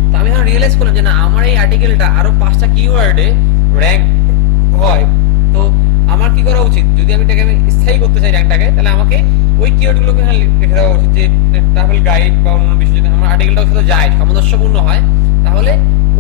তো আমি যখন রিয়েলাইজ করলাম যে না, আমার এই আর্টিকেলটা আরো 5টা কিওয়ার্ডে র্যাঙ্ক হয়, তো আমার কি করা উচিত? যদি আমি এটাকে স্থায়ী করতে চাই র্যাঙ্কটাকে, তাহলে আমাকে ওই কিওয়ার্ডগুলোকে লিখে দেওয়া উচিত, যে ট্রাভেল গাইড বা অন্য বিষয় যদি আমার আর্টিকেলটার সাথে যায়, সামঞ্জস্যপূর্ণ হয়, তাহলে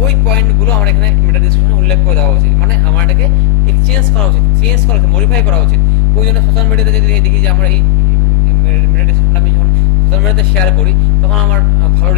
ওই পয়েন্টগুলো আমার এখানে মেটা ডেসক্রিপশনে উল্লেখ করে দেওয়া উচিত। মানে আমার এটাকে এক্সচেঞ্জ করা উচিত, মডিফাই করা উচিত। ওই জন্য সোশ্যাল মিডিয়াতে যদি দেখি যে আমরা এই মেটা ডেসক্রিপশনটা আমি যখন সোশ্যাল মিডিয়াতে শেয়ার করি, তখন আমার ভালো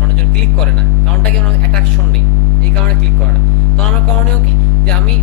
মানুষজন ক্লিক করে না। কারণটা কি, আমার অ্যাট্রাকশন নেই, এই কারণে ক্লিক করে না। তখন আমার করণীয় কি, যে আমি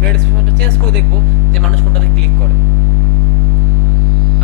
মেটা ডেসক্রিপশনটা চেঞ্জ করে দেখবো যে মানুষ কোনটাতে ক্লিক করে।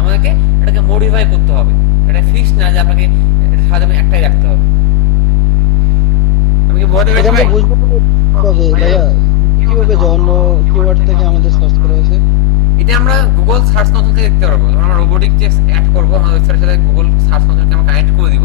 আমাকে এটাকে মডিফাই করতে হবে, এটা ফিক্স না যে আপনাকে এটা সাথে একটাই রাখতে হবে। আমি কি বলতে পারছি ভাই? বুঝবো ভাইয়া কিভাবে অন্য কিওয়ার্ড থেকে আমাদের সার্চ করা হয়েছে? এটা আমরা গুগল সার্চ কনসোল থেকে দেখতে পারবো। যখন আমরা রোবোটিক টেক্সট অ্যাড করবো, আমরা ওয়েবসাইটের সাথে গুগল সার্চ কনসোলকে আমরা কানেক্ট করে দিব,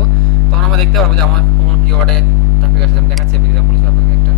তখন আমরা দেখতে পারবো যে আমার কোন কিওয়ার্ডে ট্রাফিক আসছে। আমি দেখাচ্ছি এক্সাম্পল হিসেবে আপনাকে একটা।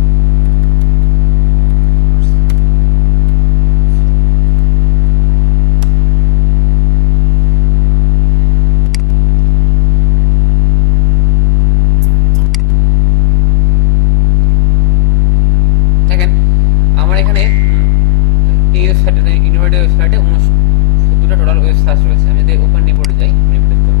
ওয়েবসাইটে 69টা টোটাল ওয়েব সার্চ রয়েছে। আমি যদি ওপেন রিপোর্টে যাই, রিপোর্ট করব,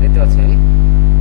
দেখতে পাচ্ছি আমি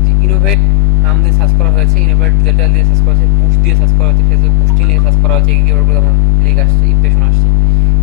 যে ইনোভেট নাম দিয়ে সার্চ করা হয়েছে, ইনোভেট ডিজিটাল দিয়ে সার্চ করা হয়েছে, বুস্ট দিয়ে সার্চ করা হয়েছে, ফেসবুক বুস্টিং দিয়ে সার্চ করা হয়েছে, এই কিওয়ার্ডগুলো আমার লিঙ্ক আসছে, ইমপ্রেশন আসছে।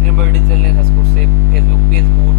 ইনোভেট ডিজিটাল নিয়ে সার্চ করছে, ফেসবুক পেজ বুট,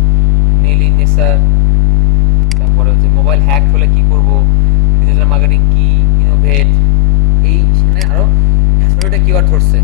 নেলি নেসার, তারপরে হচ্ছে মোবাইল হ্যাক হলে কি করব, ডিজিটাল মার্কেটিং কি, ইনোভেট, এই সেখানে আরো 100টা কিওয়ার্ড ধরছে।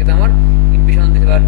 এটা আমার ইমপ্রেশন দিবার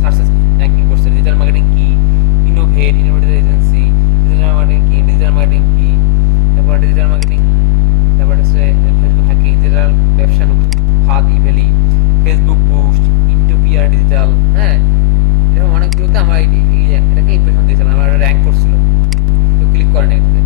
সার্চ র্যাঙ্কিং করছে। ডিজিটাল মার্কেটিং কি, innovate, innovative agency, digital marketing কি, তারপর ডিজিটাল মার্কেটিং, তারপর হচ্ছে ফেসবুক হ্যাকিং, ডিজিটাল ব্যবসা নতুন ভাগ, ইমেলি, ফেসবুক বুস্ট, ইন্টোপিয়ার ডিজিটাল। হ্যাঁ, এরকম অনেকগুলোতে আমার এটাকে ইমপ্রেশন দিয়েছিলাম, আমার র্যাঙ্ক করছিল, তো ক্লিক করেন এটাতে।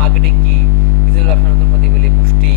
মার্কেটিং কি, ডিজিটাল ব্যবসা নতুন ভাগ, ইমেলি, বুস্টিং,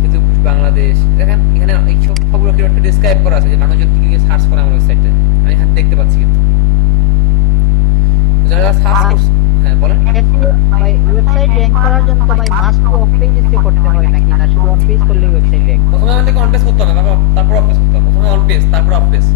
ফেসবুক বুস্ট বাংলাদেশ। দেখেন এখানে এই সবগুলো কিওয়ার্ডকে ডেসক্রাইব করা আছে যে মানুষজন কি কি সার্চ করে আমার ওয়েবসাইটে, আমি এখানে দেখতে পাচ্ছি। কিন্তু যারা সার্চ করছে, হ্যাঁ বলেন, ওয়েবসাইট র‍্যাঙ্ক করার জন্য তো ভাই মাস্ট টু অফ পেজ এসে করতে হয় নাকি, না শুধু অন পেজ করলে ওয়েবসাইট র‍্যাঙ্ক? প্রথমে আমাদেরকে অন পেজ করতে হবে, তারপর অফ পেজ করতে হবে। প্রথমে অন পেজ, তারপর of page?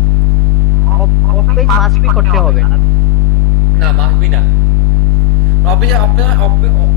Of page must be করতে হবে না? না, মাস্ট বি না।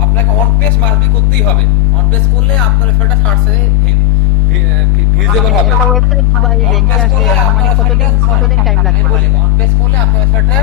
আপনাকে অন পেজ মাস্ট বি করতেই হবে। অন পেজ করলে আপনার ওয়েবসাইটটা সার্চে ভিজিবল হবে। একটা ওয়েবসাইট ভাই র্যাঙ্কে আসে মানে কতদিন টাইম লাগবে? অন পেজ করলে আপনার ওয়েবসাইটটা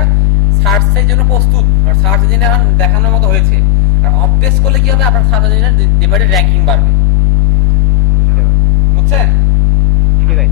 সার্চের জন্য প্রস্তুত, আর সার্চ ইঞ্জিনে দেখানোর মতো হয়েছে। আর অফ পেজ করলে কি হবে, আপনার সার্চ ইঞ্জিনে ডিভাইডেড র‍্যাঙ্কিং বাড়বে। বুঝছেন? ঠিক আছে।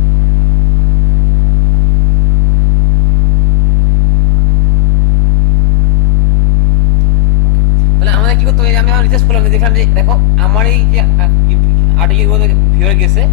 তাহলে আমাদের কি করতে হবে? আমি আমার রিসার্চ করলাম, দেখলাম যে দেখো আমার এই যে আর্টিকেল গুলো ভিউয়ার গেছে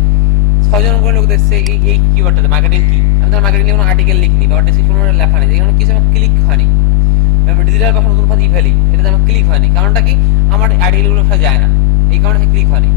6 জন করে লোক দেখছে এই কিওয়ার্ডটাতে মার্কেটিং কি। আমি তার মার্কেটিং নিয়ে কোনো আর্টিকেল লিখিনি বা ডেসক্রিপশনে লেখা নেই, এখানে কিছু আমার ক্লিক হয়নি। ডিজিটাল ভাষা নতুন ভাষা ইভ্যালি, এটাতে আমার ক্লিক হয়নি। কারণটা কি, আমার আর্টিকেলগুলো যায় না, এই কারণে ক্লিক হয়নি।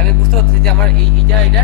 আমি বুঝতে পারছি যে আমার এটা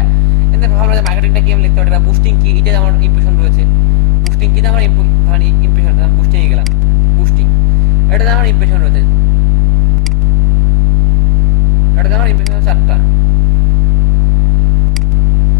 এতে ভাবলাম যে মার্কেটিংটা কি আমি লিখতে পারি বা বুস্টিং কি, এটা আমার ইমপ্রেশন রয়েছে। বুস্টিং কি আমার ইমপ্রেশন, বুস্টিং এ গেলাম, বুস্টিং এটাতে আমার ইমপ্রেশন রয়েছে, এটাতে আমার ইমপ্রেশন 4টা।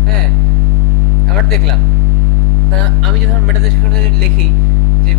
হ্যাঁ, আবার দেখলাম আমি যখন মেটা ডেসক্রিপশনে লিখি যে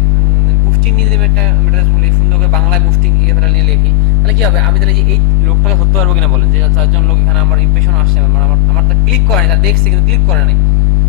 বুস্টিং নিয়ে দেবে, একটা মেটা ডেসক্রিপশন সুন্দর করে বাংলায় বুস্টিং এটা নিয়ে লিখি, তাহলে কি হবে, আমি তাহলে এই লোকটাকে ধরতে পারবো কিনা বলেন? যে 4 জন লোক এখানে আমার ইমপ্রেশন আসছে, আমার তা ক্লিক করে নাই, তা দেখছে কিন্তু ক্লিক করে নাই।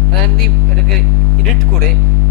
তাহলে আমি এটাকে এডিট করে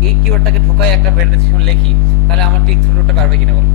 এই কিওয়ার্ডটাকে ঢোকাই একটা মেটা ডেসক্রিপশন লিখি, তাহলে আমার ক্লিক থ্রুটা পারবে কিনা বলেন?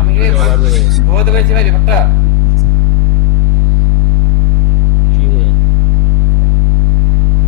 আমি কি বুঝতে পেরেছি ভাই ব্যাপারটা?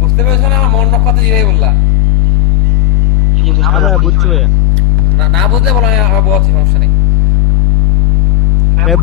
বুঝতে পেরেছো না? আমার মন নক্ষত্র যেভাবে বললাম, না বুঝলে বলো, আমার বলছি, সমস্যা নেই।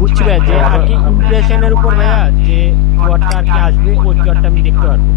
বুঝছি ভাই, যে আর কি ইমপ্রেশনের উপর ভাইয়া যে কিওয়ার্ডটা আর কি আসবে, ওই কিওয়ার্ডটা আমি দেখতে পারবো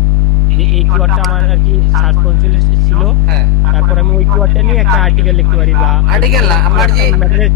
যে এই কিওয়ার্ডটা আমার আর কি সার্চ কনসোলে ছিল। হ্যাঁ, তারপর আমি ওই কিওয়ার্ডটা নিয়ে একটা আর্টিকেল লিখতে পারি, বা আর্টিকেল না, আমার যে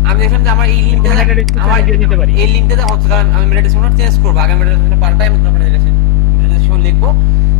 আমি দেখলাম যে আমার এই লিংকটা আমার দিয়ে দিতে পারি। এই লিংকটাতে হচ্ছে, কারণ আমি মেটা ডেসক্রিপশন চেঞ্জ করব, আগে মেটা ডেসক্রিপশন পাল্টাই আমি আপনাদের ডেসক্রিপশন লিখবো,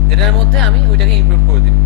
যেটার মধ্যে আমি ওইটাকে ইমপ্রুভ করে দেব।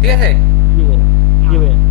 ঠিক আছে,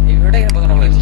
এই ভিডিওটা এখানে বোঝানো হয়েছে।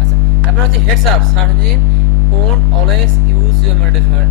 আচ্ছা, তারপর হচ্ছে heads up, search engine won't always use your meta description.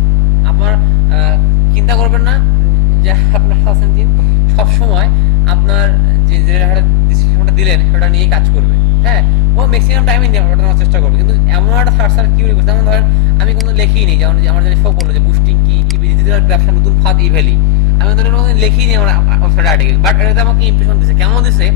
আপনার চিন্তা করবেন না যে আপনার সার্চ ইঞ্জিন সব সময় আপনার যে ডেসক্রিপশনটা দিলেন সেটা নিয়ে কাজ করবে। হ্যাঁ, ও ম্যাক্সিমাম টাইমে ওটা নেওয়ার চেষ্টা করবে, কিন্তু এমন একটা সার্চার কি করবে, যেমন ধরেন আমি কোনো লেখিই নেই, যেমন আমার যদি শো করলো যে বুস্টিং কি, ডিজিটাল ব্যবসা নতুন ফাঁদ ইভ্যালি, আমি ধরেন লেখিই নেই আমার ওয়েবসাইট আর্টিকেল, বাট এটাতে আমাকে ইমপ্রেশন দিচ্ছে, কেমন দিচ্ছে।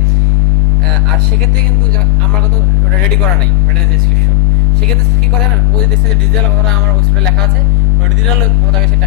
আর সেক্ষেত্রে কিন্তু আমার কিন্তু ওটা রেডি করা নাই মেটা ডেসক্রিপশন, সেক্ষেত্রে কি করে না, ওই দেশে ডিজিটাল কথা আমার ওয়েবসাইটে লেখা আছে, ওই ডিজিটাল কথাকে সেটা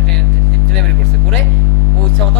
টেনে বের করছে, করে ওই ইচ্ছা মতো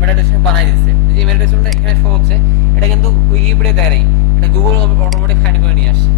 মেটা ডেসক্রিপশন বানাই দিচ্ছে। যে মেটা ডেসক্রিপশনটা এখানে শো হচ্ছে, এটা কিন্তু উইকিপিডিয়া দেয় নাই, এটা গুগল অটোমেটিক ফাইন্ড করে নিয়ে আসছে,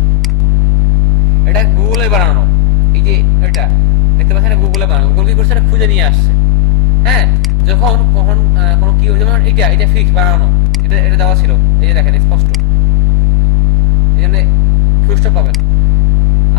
এটা গুগলে বানানো। এই যে এটা দেখতে পাচ্ছেন, এটা গুগলে বানানো, গুগল কি করছে, এটা খুঁজে নিয়ে আসছে। হ্যাঁ, যখন কোনো কি যেমন এটা ফিক্স বানানো, এটা দেওয়া ছিল, এই যে দেখেন স্পষ্ট, এই জন্য ফুলস্টপ পাবেন।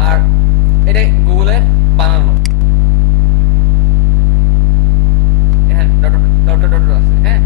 আর এটা গুগলে বানানো, হ্যাঁ আছে। হ্যাঁ,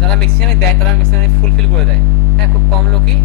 যারা ম্যাক্সিমাম দেয় তারা ম্যাক্সিমাম ফুলফিল করে দেয়। হ্যাঁ, খুব কম লোকই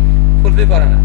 ফুলফিল করে না,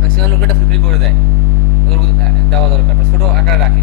ম্যাক্সিমাম লোক এটা ফুলফিল করে দেয়, দেওয়া দরকার, ছোট আকারে রাখে।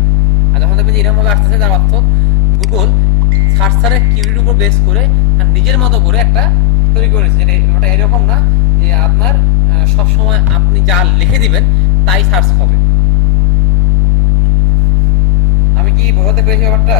আর যখন দেখবেন যে এরকম ভাবে আসতেছে, তার অর্থ গুগল সার্চারের কিওয়ার্ডের উপর বেস করে নিজের মতো করে একটা তৈরি করেছে। এটা এরকম না যে আপনার সবসময় আপনি যা লিখে দিবেন তাই সার্চ হবে। আমি কি বোঝাতে পেরেছি ব্যাপারটা?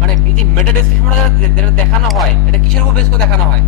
মানে এই যে মেটা ডেসক্রিপশনটা যেটা দেখানো হয়, এটা কিসের উপর বেস করে দেখানো হয়?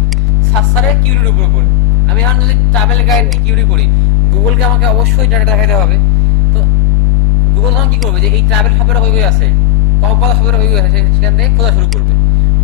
সার্চারের কিওয়ার্ডের উপর করে। আমি এখন যদি ট্রাভেল গাইড নিয়ে কিউরি করি, গুগলকে আমাকে অবশ্যই ডাটা দেখাতে হবে। তো গুগল তখন কি করবে, যে এই ট্রাভেল শপের হয়ে আছে, কম্পাস শপের হয়ে আছে, সেখান থেকে খোঁজা শুরু করবে,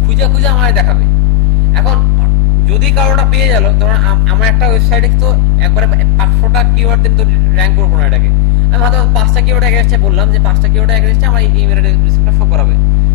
খুঁজে আমায় দেখাবে। এখন যদি কারোটা পেয়ে গেল, ধরুন আমার একটা ওয়েবসাইটে তো একবারে 500টা কিওয়ার্ড দিয়ে তো র্যাঙ্ক করবো না এটাকে, আমি হয়তো 5টা কিওয়ার্ড এগেইনস্টে বললাম যে 5টা কিওয়ার্ড এগেইনস্টে আমার এই মেটা ডেসক্রিপশনটা শো করাবে,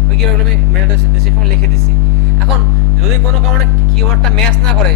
ওই কিওয়ার্ডগুলো আমি মেটা ডেসক্রিপশন লিখে দিছি। এখন যদি কোনো কারণে কিওয়ার্ডটা ম্যাচ না করে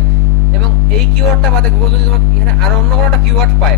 এবং এই কিওয়ার্ডটা বাদে গুগল যদি এখানে আরো অন্য কোনো একটা কিওয়ার্ড পায়,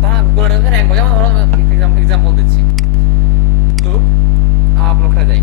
তখন গুগল র্যাঙ্ক হবে। যেমন ধরো এক্সাম্পল দিচ্ছি, তো আপলোডটা যাই,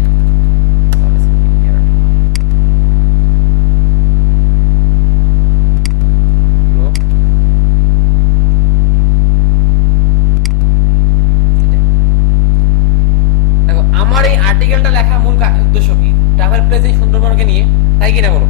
আর্টিকেলটা লেখা মূল উদ্দেশ্য কি? ট্রাভেল প্লেসিং সুন্দরবনকে নিয়ে, তাই কিনা বলো?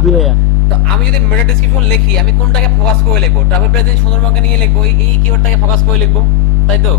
জি ভাইয়া। তো আমি যদি মেটা ডেসক্রিপশন লিখি, আমি কোনটাকে ফোকাস করে লিখবো? ট্রাভেল প্লেসিং সুন্দরবনকে নিয়ে লিখবো, এই কিওয়ার্ডটাকে ফোকাস করে লিখবো, তাই তো?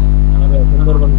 সুন্দরবন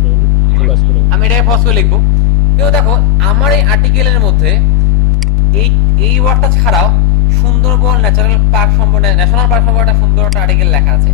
ফোকাস করে আমি এটাকে ফোকাস করে লিখবো। কিন্তু দেখো আমার এই আর্টিকেলের মধ্যে এই ওয়ার্ডটা ছাড়াও সুন্দরবন ন্যাচারাল পার্ক সম্পর্কে, ন্যাশনাল পার্ক সম্পর্কে একটা সুন্দর একটা আর্টিকেল লেখা আছে।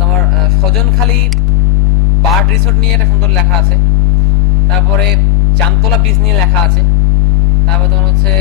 তোমার সজনখালি বার্ড রিসোর্ট নিয়ে একটা সুন্দর লেখা আছে, তারপরে জামতলা বিচ নিয়ে লেখা আছে, তারপরে তোমার হচ্ছে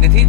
নিধি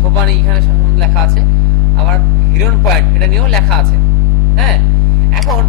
থোপানি এখানে লেখা আছে, আবার হিরন পয়েন্ট এটা নিয়েও লেখা আছে। হ্যাঁ, এখন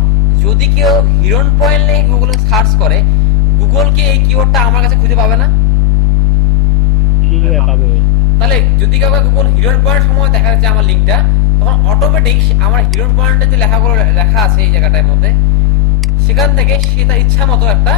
যদি কেউ হিরন পয়েন্ট নিয়ে গুগলে সার্চ করে, গুগল কি এই কিওয়ার্ডটা আমার কাছে খুঁজে পাবে না? পাবে। তাহলে যদি কাউকে গুগল হিরন পয়েন্ট সময় দেখা যাচ্ছে আমার লিঙ্কটা, তখন অটোমেটিক আমার হিরন পয়েন্টে যে লেখাগুলো লেখা আছে এই জায়গাটার মধ্যে, সেখান থেকে সে তার ইচ্ছা মতো একটা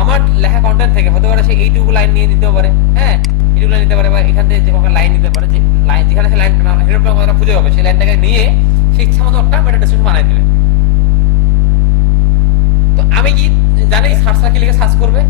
আমার লেখা কন্টেন্ট থেকে হতে পারে সে এইটুকু লাইন নিয়ে নিতে পারে। হ্যাঁ, এইটুকু লাইন নিতে পারে, বা এখান থেকে যে কোনো লাইন নিতে পারে, যে লাইন যেখানে সে লাইন হিরন পয়েন্ট খুঁজে পাবে সেই লাইনটাকে নিয়ে সে ইচ্ছা মতো একটা মেটা ডেসক্রিপশন বানাই দেবে। তো আমি কি জানি সার্চ সার্কেল লিখে সার্চ করবে,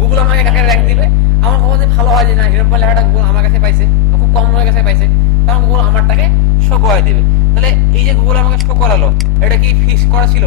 গুগল আমাকে কাকে র্যাঙ্ক দিবে। আমার কখনো ভালো হয় যে না হিরন পয়েন্ট লেখাটা গুগল আমার কাছে পাইছে, খুব কম লোকের কাছে পাইছে, তখন গুগল আমারটাকে শো করে দিবে। তাহলে এই যে গুগল আমাকে শো করালো, এটা কি ফিক্স করা ছিল?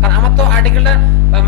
কারণ আমার তো আর্টিকেলটা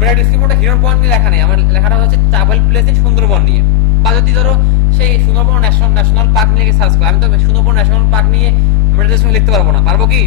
মেটা ডেসক্রিপশনটা হিরন পয়েন্ট নিয়ে লেখা নেই, আমার লেখাটা হচ্ছে ট্রাভেল প্লেসিং সুন্দরবন নিয়ে। বা যদি ধরো সেই সুন্দরবন ন্যাশনাল পার্ক নিয়ে সার্চ করে, আমি তো সুন্দরবন ন্যাশনাল পার্ক নিয়ে মেটা ডেসক্রিপশন লিখতে পারবো না। পারবো কি?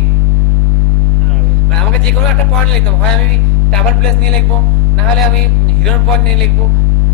মানে আমাকে যে কোনো একটা পয়েন্ট লিখতে হবে, হয় আমি ট্রাভেল প্লেস নিয়ে লিখবো, না হলে আমি হিরন পয়েন্ট নিয়ে লিখবো,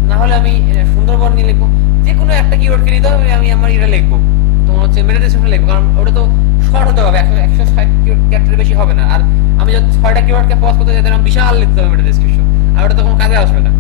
না হলে আমি সুন্দরবন নিয়ে লিখবো। যে কোনো একটা কিওয়ার্ডকে নিতে হবে, আমি আমার এটা লিখবো, তোমার হচ্ছে মেটা ডেসক্রিপশন লিখবো। কারণ ওটা তো শর্ট হতে হবে, 160 ক্যারেক্টার বেশি হবে না। আর আমি যদি 6টা কিওয়ার্ডকে পজ করতে যাই, তাহলে বিশাল লিখতে হবে মেটা ডেসক্রিপশন, আর ওটা তো কোনো কাজে আসবে না।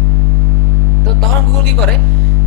তো তখন গুগল কি করে,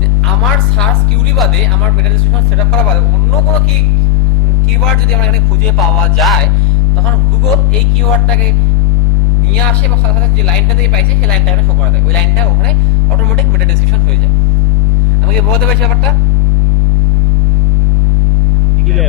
যে আমার সার্চ কিউরি বাদে, আমার মেটা ডেসক্রিপশন সেটআপ করা বাদে অন্য কোনো কিওয়ার্ড যদি আমরা এখানে খুঁজে পাওয়া যায়, তখন গুগল এই কিওয়ার্ডটাকে নিয়ে আসে এবং সাথে সাথে যে লাইনটা দিয়ে পাইছে সেই লাইনটা শো করা দেয়, ওই লাইনটা ওখানে অটোমেটিক মেটা ডেসক্রিপশন হয়ে যায়। আমি কি বলতে পারছি ব্যাপারটা?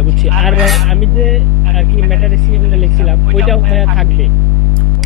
বুঝছি। আর আমি যে আর কি মেটা ডেসক্রিপশনে লিখছিলাম ওইটাও থাকবে,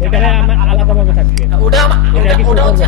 ওইটা আমার আলাদাভাবে থাকবে। ওটা হচ্ছে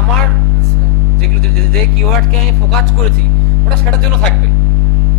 আমার যেগুলো যে কিওয়ার্ডকে আমি ফোকাস করেছি ওটা সেটার জন্য থাকবে,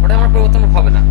ওটা আমার পরিবর্তন হবে না।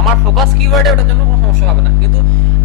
আমার ফোকাস কিওয়ার্ডে ওটার জন্য কোনো সমস্যা হবে না। কিন্তু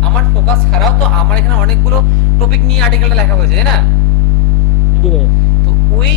আমার ফোকাস ছাড়াও তো আমার এখানে অনেকগুলো টপিক নিয়ে আর্টিকেলটা লেখা হয়েছে, তাই না? তো ওই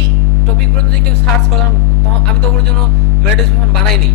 টপিকগুলো যদি কেউ সার্চ করে, তখন আমি তো ওর জন্য মেটা ডেসক্রিপশন বানাইনি।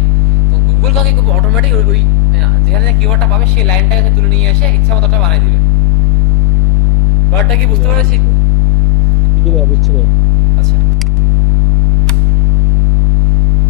তো গুগল কাকে খুব অটোমেটিক ওই যেখানে কিওয়ার্ডটা পাবে সেই লাইনটাকে তুলে নিয়ে এসে ইচ্ছা মতোটা বানাই দিবে। ব্যাপারটা কি বুঝতে পেরেছি? আচ্ছা,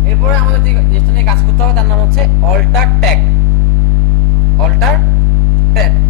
এরপরে আমাদের যে জিনিসটা নিয়ে কাজ করতে হবে তার নাম হচ্ছে অল্টার ট্যাগ, অল্টার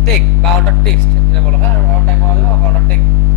টেক বা অল্টার টেক্সট যেটা বলা হয়। অল্টার বলা যাবে, অল্টার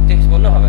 টেক্সট বললে হবে।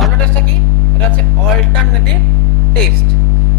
অল্টার টেক্সটটা কি? এটা হচ্ছে অল্টারনেটিভ টেক্সট।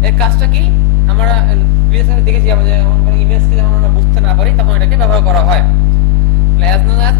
এর কাজটা কি? আমরা বিএসএফ দেখেছি, আমাদের যখন কোনো ইমেজকে যখন আমরা বুঝতে না পারি তখন এটাকে ব্যবহার করা হয়। as known as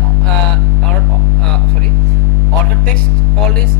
alter text called is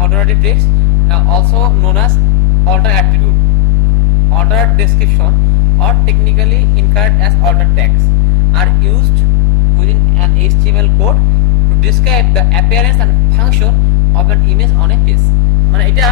alternative text, also known as alter attribute, alter description, or technically incorrect as alter text, are used within an HTML code to describe the appearance and function of an image on a page. মানে এটা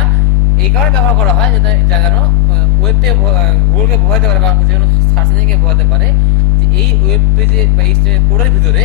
এই কারণে ব্যবহার করা হয় যেটা যেন ওয়েবতে গুগলকে বোঝাতে পারে বা যে কোনো সার্চ ইঞ্জিনকে বোঝাতে পারে যে এই ওয়েব পেজে বা HTML কোডের ভিতরে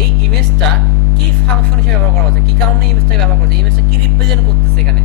এই ইমেজটা কি ফাংশন হিসেবে ব্যবহার করা হচ্ছে, কি কারণে ইমেজটাকে ব্যবহার করছে, ইমেজটা কি রিপ্রেজেন্ট করতেছে, এখানে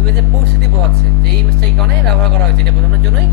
ইমেজের পরিস্থিতি বোঝাচ্ছে যে এই ইমেজটা এই কারণে ব্যবহার করা হয়েছে, এটা বোঝানোর জন্যই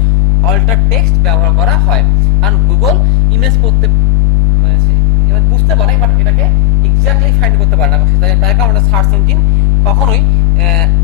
অল্টার টেক্সট ব্যবহার করা হয়। কারণ গুগল ইমেজ পড়তে বুঝতে পারে বাট এটাকে এক্স্যাক্টলি ফাইন্ড করতে পারে না, তার কারণে সার্চ ইঞ্জিন কখনোই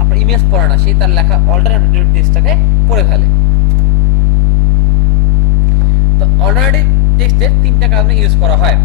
আপনার ইমেজ পড়ে না, সে তার লেখা অল্টারনেটিভ টেক্সটটাকে পড়ে ফেলে। তো অল্টারনেটিভ টেক্সটের তিনটা কারণে ইউজ করা হয়।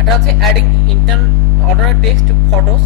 এটা হচ্ছে adding alternative text to photos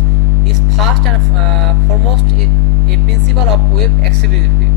is first and foremost a principle of web accessibility.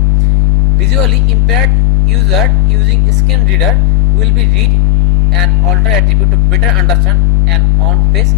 Visually impaired user using screen reader will be read an alter attribute to better understand an on-page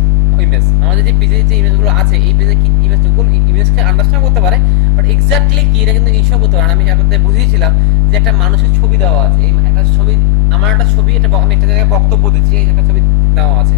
image. আমাদের যে পেজে যে ইমেজগুলো আছে এই পেজে কি ইমেজগুলো ইমেজকে understand করতে পারে বাট এক্স্যাক্টলি কি এটা কিন্তু ইনশো করতে পারে না। আমি আপনাদের বুঝিয়েছিলাম যে একটা মানুষের ছবি দেওয়া আছে, এই একটা ছবি, আমার একটা ছবি, এটা আমি একটা জায়গায় বক্তব্য দিচ্ছি, এই একটা ছবি দেওয়া আছে,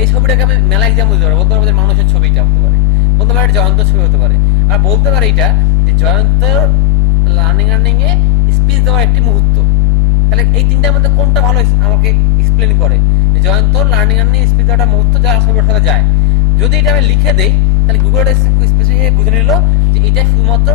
এই ছবিটাকে আমি মেলা এক্সাম্পল দিতে পারবো, বলতে পারবো যে মানুষের ছবিটা হতে পারে, বলতে পারে জয়ন্ত ছবি হতে পারে, আর বলতে পারে এটা যে জয়ন্ত লার্নিং এ স্পিচ দেওয়ার একটি মুহূর্ত। তাহলে এই তিনটার মধ্যে কোনটা ভালো আমাকে এক্সপ্লেন করে যে জয়ন্ত লার্নিং স্পিচ দেওয়াটা মুহূর্ত যা ছবির সাথে যায়। যদি এটা আমি লিখে দেই তাহলে গুগল স্পেসিফিক বুঝে নিল যে এটা শুধুমাত্র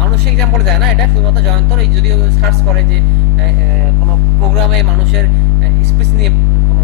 মানুষের এক্সাম্পল যায় না, এটা শুধুমাত্র জয়ন্তর। যদি সার্চ করে যে কোনো প্রোগ্রামে মানুষের স্পিচ নিয়ে কোনো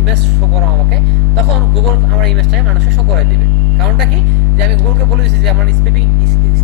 ইমেজ শো করা আমাকে, তখন গুগল আমার ইমেজটাকে মানুষের শো করে দিবে। কারণটা কি, যে আমি গুগলকে বলে দিচ্ছি যে আমার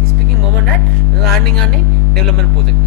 speaking moment at learning development project.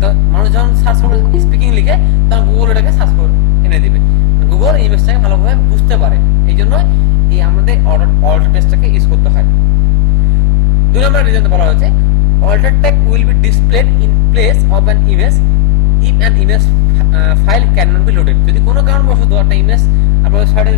তো মানুষ যখন সার্চ করে স্পিকিং লিখে তখন গুগল এটাকে সার্চ করে এনে দিবে। গুগল ইমেজটাকে ভালোভাবে বুঝতে পারে, এই জন্য এই আমাদের অল্টার টেক্সটটাকে ইউজ করতে হয়। 2 নম্বর রিজনটা বলা হয়েছে alt text will be displayed in place of an image if an image file can not be loaded. যদি কোনো কারণবশত একটা ইমেজ আপনার ওয়েবসাইটে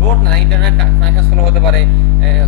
লোড না, ইন্টারনেট কানেকশন স্লো হতে পারে,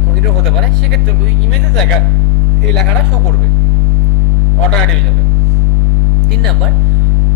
কোনো এরর হতে পারে, সেক্ষেত্রে ওই ইমেজের জায়গায় এই লেখাটা শো করবে অল্টারনেটিভ হিসেবে। 3 নম্বর,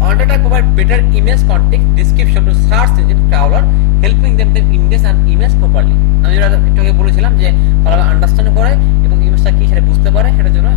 Alt text provide better image context description to search engine crawler, helping them to index and image properly. আমি যেটা একটু আগে বলেছিলাম যে ভালোভাবে আন্ডারস্ট্যান্ড করে এবং ইমেজটা কি সেটা বুঝতে পারে, সেটার জন্য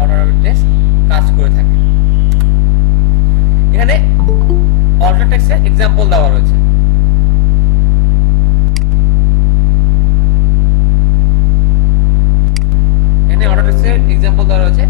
অল্টারনেটিভ টেক্সট কাজ করে থাকে। এখানে অল্টার টেক্সটের এক্সাম্পল দেওয়া রয়েছে। এখানে অল্টার টেক্সটের এক্সাম্পল দেওয়া রয়েছে।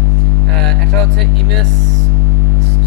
একটা হচ্ছে ইমেজ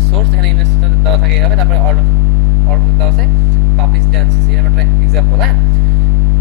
সোর্স, এখানে ইমেজটা দেওয়া থাকে এইভাবে, তারপরে অর্ডার দেওয়া আছে পাবলিশ ডান্সেস, এরকম একটা এক্সাম্পল। হ্যাঁ,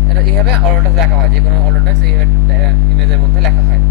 এটা এইভাবে অর্ডারটা লেখা হয়, যে কোনো অর্ডারটা এইভাবে ইমেজের মধ্যে লেখা হয়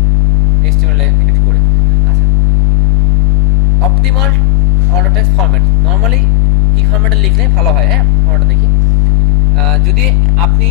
HTML এডিট করে। আচ্ছা, optimal order text format normally কি ফরম্যাটে লিখলে ভালো হয়? হ্যাঁ, ফরম্যাটটা দেখি। যদি আপনি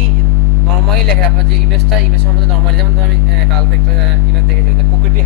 নরমালি লেখেন, আপনার যে ইমেজটা ইমেজের মধ্যে নরমালি, যেমন আমি কালকে একটা ইমেজ দেখেছিলাম কোকেটি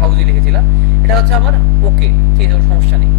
হাউসই লিখেছিলাম, এটা হচ্ছে আমার ওকে, ঠিক আছে, সমস্যা নেই।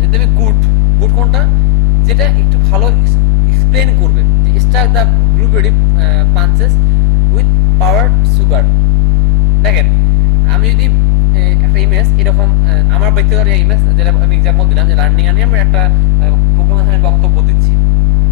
যদি আমি গুড কোনটা, যেটা একটু ভালো এক্সপ্লেন করবে, start the blueberry punches with power sugar. দেখেন, আমি যদি একটা ইমেজ এরকম, আমার ব্যক্তিগত ইমেজ যেটা আমি এক্সাম্পল দিলাম যে লার্নিং আমি একটা প্রোগ্রামের বক্তব্য দিচ্ছি,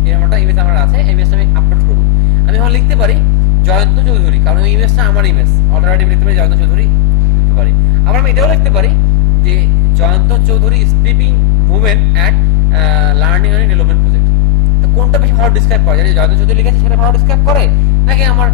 এরকম একটা ইমেজ আমার আছে, ইমেজটা আমি আপলোড করবো। আমি এখন লিখতে পারি জয়ন্ত চৌধুরী, কারণ ওই ইমেজটা আমার ইমেজ, অল্টারনেটিভ লিখতে পারি জয়ন্ত চৌধুরী লিখতে পারি। আবার আমি এটাও লিখতে পারি যে Jayanta Chowdhury speaking movement at learning and development project. তো কোনটা বেশি ভালো ডিসক্রাইব করে? যে জয়ন্ত চৌধুরী লিখেছে সেটা ভালো ডিসক্রাইব করে, নাকি আমার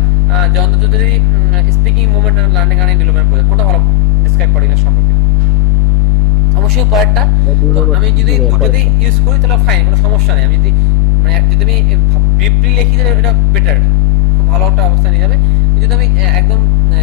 Jayanta Chowdhury speaking movement and learning and development project, কোনটা ভালো ডিসক্রাইব করে ইমেজ সম্পর্কে? অবশ্যই পরেরটা। তো আমি যদি দুটোতেই ইউজ করি তাহলে ফাইন, কোনো সমস্যা নেই। আমি যদি যদি আমি ব্রিফলি লিখি তাহলে এটা বেটার, খুব ভালো একটা অবস্থা নিয়ে যাবে। যদি আমি একদম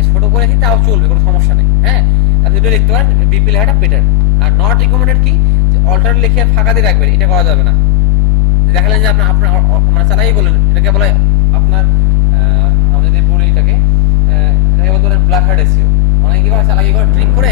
ছোট করে লিখি তাও চলবে, কোনো সমস্যা নেই। হ্যাঁ, আপনি দুটো লিখতে পারেন, ব্রিফলি লেখাটা বেটার। আর নট রিকমেন্ডেড কি, অল্টার লিখে ফাঁকা দিয়ে রাখবেন, এটা করা যাবে না। দেখালেন যে আপনার মানে চালাই বলেন, এটাকে বলে আপনার, আমি যদি বলি এটাকে বলতে পারেন ব্ল্যাক হার্ট এসিও। অনেকে কি করে চালাকি করে ট্রিক করে,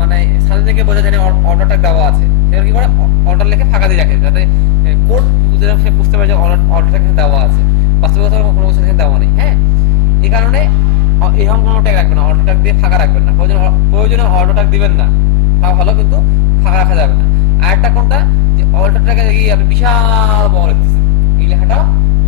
মানে সাথে থেকে বোঝা যায় অর্ডারটা দেওয়া আছে, সেটা কি করে অর্ডার লিখে ফাঁকা দিয়ে রাখে, যাতে কোড সে বুঝতে পারে যে অর্ডারটা কিন্তু দেওয়া আছে, বাস্তবতা কোনো কিছু এখানে দেওয়া নেই। হ্যাঁ, এই কারণে এরকম কোনো ট্যাগ রাখবেন না, অর্ডার ট্যাগ দিয়ে ফাঁকা রাখবেন না, প্রয়োজনে অর্ডার ট্যাগ দিবেন না, তাও ভালো, কিন্তু ফাঁকা রাখা যাবে না। আর একটা কোনটা, যে অর্ডার ট্যাগে গিয়ে আপনি বিশাল বড় লিখতেছেন, এই লেখাটাও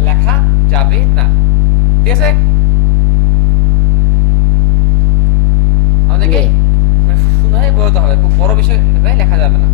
লেখা যাবে না, ঠিক আছে? আমাদেরকে সুন্দরভাবে বলতে হবে, খুব বড় বিষয় লেখা যাবে না।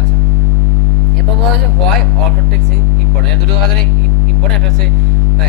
আচ্ছা, এরপর বলা হচ্ছে why alt text is important. দুটো কারণে ইম্পর্টেন্ট, একটা হচ্ছে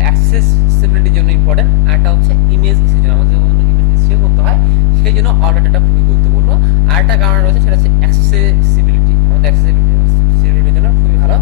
অ্যাক্সেসিবিলিটির জন্য ইম্পর্টেন্ট, আর একটা হচ্ছে ইমেজ ইস্যুর জন্য। আমাদের ইমেজ ইস্যু করতে হয়, সেই জন্য অল্টার টেক্সটটা খুবই গুরুত্বপূর্ণ। আর একটা কারণ রয়েছে, সেটা হচ্ছে অ্যাক্সেসিবিলিটি। আমাদের অ্যাক্সেসিবিলিটির জন্য খুবই ভালো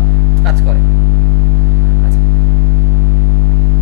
কাজ করে। আচ্ছা,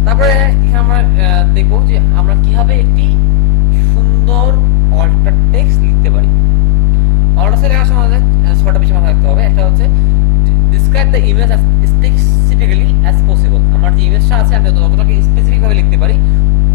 তারপরে আমরা দেখবো যে আমরা কিভাবে একটি সুন্দর অল্টার টেক্সট লিখতে পারি। অল্টার টেক্সট লেখার সময় আমাদের 6টা বিষয় মাথায় রাখতে হবে। একটা হচ্ছে describe the image as specifically as possible. আমার যে ইমেজটা আছে আমি যতটাকে স্পেসিফিক ভাবে লিখতে পারি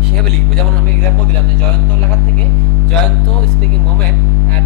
সেভাবে লিখবো। যেমন আমি এক্সাম্পল দিলাম যে জয়ন্ত লেখার থেকে Jayanta speaking moment at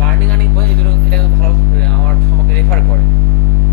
learning earning point, এটা ভালো আমার সম্পর্কে রেফার করে,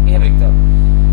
এইভাবে লিখতে হবে।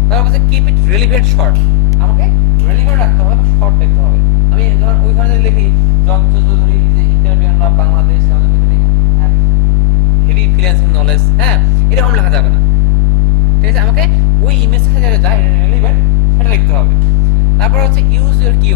তারপর হচ্ছে কিপ ইট রেলিভেন্ট শর্ট, আমাকে রেলিভেন্ট রাখতে হবে, শর্ট লিখতে হবে। আমি যখন ওই ধরনের লিখি জয়ন্ত চৌধুরী যে ইন্টারভিউ অফ বাংলাদেশ,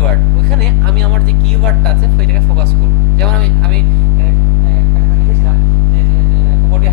কিওয়ার্ড, ওখানে আমি আমার যে কিওয়ার্ডটা আছে সেটাকে ফোকাস করব। যেমন আমি লিখেছিলাম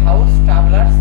house travellers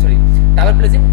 sorry travel place in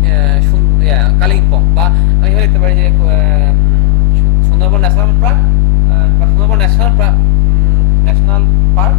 Kalimpong, বা আমি এভাবে লিখতে পারি যে সুন্দরবন ন্যাশনাল পার্ক বা সুন্দরবন ন্যাশনাল পার্ক,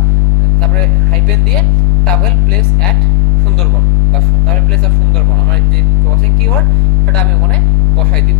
তারপরে হাইপেন দিয়ে ট্রাভেল প্লেস অ্যাট সুন্দরবন বা ট্রাভেল প্লেস অফ সুন্দরবন, আমার যে ফোকাসিং কিওয়ার্ড সেটা আমি ওখানে বসাই দিব।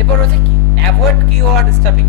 এরপর হচ্ছে অ্যাভয়েড কিওয়ার্ড স্টাফিং,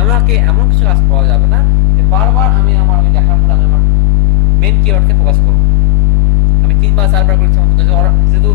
আমাকে এমন কিছু কাজ পাওয়া যাবে না যে বারবার আমি দেখার পর আমি আমার মেন কিওয়ার্ডকে ফোকাস করব। আমি 3 বা 4 বার করেছি, যেহেতু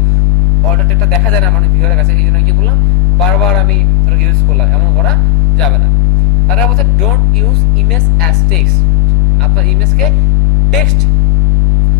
অর্ডারটা দেখা যায় না মানে ভিউয়ারের কাছে, এই জন্য কি বললাম বারবার আমি ইউজ করলাম, এমন করা যাবে না। তারা বলছে don't use image as text, আপনার ইমেজকে টেক্সট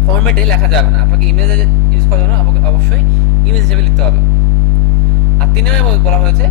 ফরম্যাটে লেখা যাবে না, আপনাকে ইমেজ ইউজ করার জন্য আপনাকে অবশ্যই ইমেজ হিসেবে লিখতে হবে। আর 3 নম্বরে বলা হয়েছে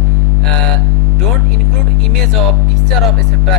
don't include image of picture of etcetera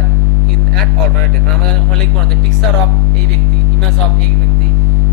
in at alternative, আমরা লিখব না যে পিকচার অফ এই ব্যক্তি, ইমেজ অফ এই ব্যক্তি,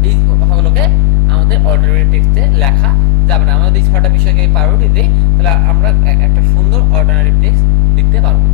এই কথাগুলোকে আমাদের অল্টারনেটিভ টেক্সটে লেখা যাবে না। আমাদের এই 6টা বিষয়কে প্রায়োরিটি দিই, তাহলে আমরা একটা সুন্দর অল্টারনেটিভ টেক্সট লিখতে পারবো।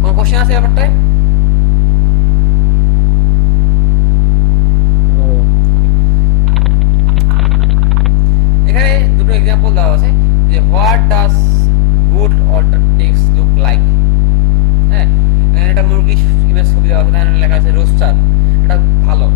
কোন কোশ্চেন আছে ব্যাপারটায়? এখানে দুটো এক্সাম্পল দেওয়া আছে যে what does good alt text look like. হ্যাঁ, এটা মুরগি ইমেজ ছবি দেওয়া আছে, এখানে লেখা আছে রোস্টার, এটা ভালো।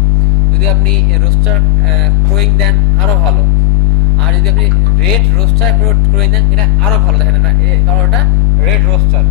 যদি আপনি রোস্টার ক্রোয়িং দেন আরো ভালো, আর যদি আপনি রেড রোস্টার ক্রোয়িং দেন এটা আরো ভালো। দেখেন কারণ এটা রেড রোস্টার,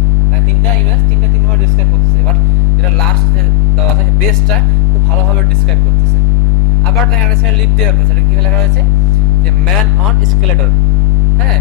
3টা ইমেজ 3বার ডিসক্রাইব করতেছে, বাট যেটা লাস্ট দেওয়া আছে বেস্টটা খুব ভালোভাবে ডিসক্রাইব করতেছে। আবার দেখেন এখানে লিপ দেওয়া আছে, এটা কি লেখা হয়েছে যে ম্যান অন স্কেলেটর। হ্যাঁ,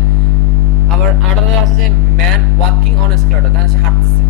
আবার আরেকটা আছে যে ম্যান ওয়াকিং অন স্কেলেটর, তাহলে সে হাঁটতেছে।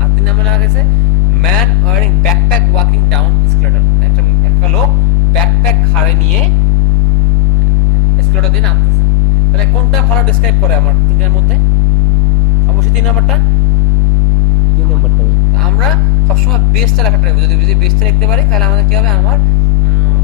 আর 3 নম্বরে লেখা গেছে man wearing backpack walking down escalator, একটা লোক ব্যাকপ্যাক ঘাড়ে নিয়ে স্কেলেটর দিয়ে নামতেছে। তাহলে কোনটা ভালো ডিসক্রাইব করে আমার 3টার মধ্যে? অবশ্যই 3 নম্বরটা। আমরা সবসময় বেস্টটা লেখা ট্রাই করি, যদি বেস্টটা লিখতে পারি তাহলে আমাদের কি হবে, আমার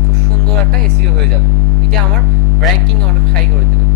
খুব সুন্দর একটা এসইও হয়ে যাবে, এটা আমার র্যাঙ্কিং অনেক হাই করে দেবে,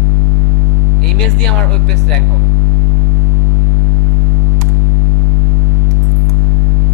ইমেজ দিয়ে আমার ওয়েব পেজ র্যাঙ্ক হবে।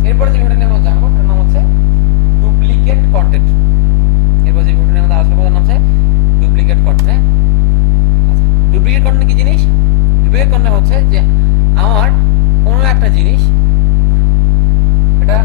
এরপরে যে ঘটনা আমরা জানবো তার নাম হচ্ছে ডুপ্লিকেট কন্টেন্ট। এরপর যে ঘটনা আমরা আলোচনা করার নাম হচ্ছে ডুপ্লিকেট কন্টেন্ট। ডুপ্লিকেট কন্টেন্ট কি জিনিস? ডুপ্লিকেট কন্টেন্ট হচ্ছে যে আমার কোনো একটা জিনিস এটা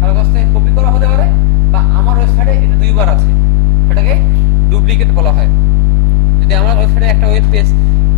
কারো কাছ থেকে কপি করা হতে পারে, বা আমার ওয়েবসাইটে এটা 2বার আছে, সেটাকে ডুপ্লিকেট বলা হয়। যদি আমার ওয়েবসাইটে একটা ওয়েব পেজ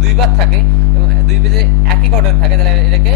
2বার থাকে এবং 2 পেজে একই কন্টেন্ট থাকে, তাহলে এটাকে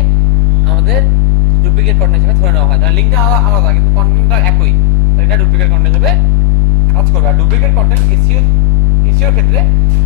আমাদের ডুপ্লিকেট কন্টেন্ট হিসেবে ধরে নেওয়া হয়। লিঙ্কটা আলাদা কিন্তু কন্টেন্টটা একই, এটা ডুপ্লিকেট কন্টেন্ট হিসেবে কাজ করবে। আর ডুপ্লিকেট কন্টেন্ট এসইওর ক্ষেত্রে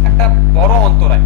একটা বড় অন্তরায়।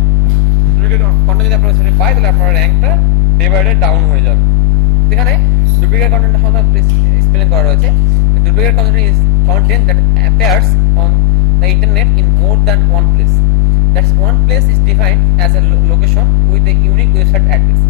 ডুপ্লিকেট কন্টেন্ট যদি আপনার ওয়েবসাইটে পায় তাহলে আপনার র্যাঙ্কটা ডে বাই ডে ডাউন হয়ে যাবে। এখানে ডুপ্লিকেট কন্টেন্ট সম্বন্ধে এক্সপ্লেইন করা রয়েছে। Duplicate content is content that appears on the internet in more than one place. That one place is defined as a location with a unique website address.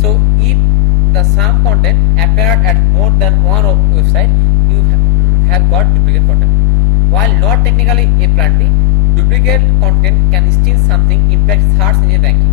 So if the same content appeared at more than one website, you have got duplicate content. While not technically a plenty, duplicate content can still something impact search engine ranking.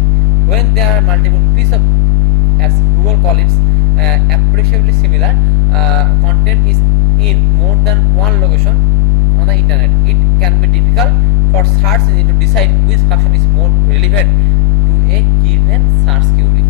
When there are multiple pieces of, as Google calls it, appreciably similar content is in more than one location on the internet, it can be difficult for search engine to decide which function is more relevant to a given search query.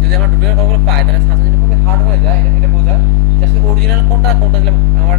যদি আমরা duplicate কলগুলো পাই তাহলে search engine খুবই hard হয়ে যায় এটা বোঝা, যে আসলে অরিজিনাল কোনটা দিলে আমার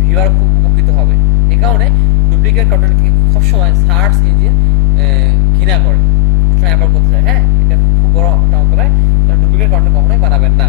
ভিউয়ার খুব উপকৃত হবে। এই কারণে ডুপ্লিকেট কন্টেন্টকে সবসময় সার্চ ইঞ্জিন ঘৃণা করে, অ্যাভয়েড করতে চায়। হ্যাঁ, এটা খুব বড় একটা অন্তরায়, ডুপ্লিকেট কন্টেন্ট কখনোই বানাবেন না।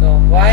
তো why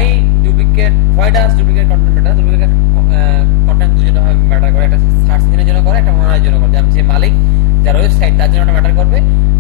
does duplicate content matter? Duplicate content দুজনে ভাবে ম্যাটার করে, একটা সার্চ ইঞ্জিনের জন্য করে, একটা ওনারের জন্য করে। যে মালিক যার ওয়েবসাইট তার জন্য ম্যাটার করবে,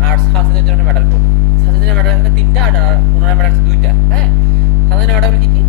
আর সার্চ ইঞ্জিনের জন্য ম্যাটার করবে। সার্চ ইঞ্জিনের ম্যাটার হচ্ছে 3টা, আর ওনারের ম্যাটার হচ্ছে 2টা। হ্যাঁ, সার্চ ইঞ্জিনের ম্যাটার কি কি?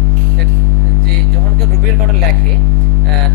যে যখন কেউ ডুপ্লিকেট কন্টেন্ট লেখে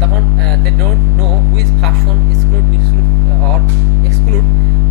তখন they don't know which function exclude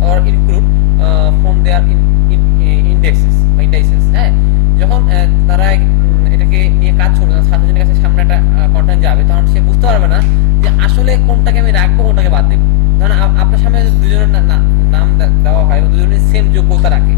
or include from their indices. হ্যাঁ, যখন তারা এটাকে নিয়ে কাজ করবে, সার্চ ইঞ্জিনের কাছে সামনে একটা কন্টেন্ট যাবে, তখন সে বুঝতে পারবে না যে আসলে কোনটাকে আমি রাখবো, কোনটাকে বাদ দেবো। ধরেন আপনার সামনে যদি দুজনের নাম দেওয়া হয়, দুজনের সেম যোগ্যতা রাখে,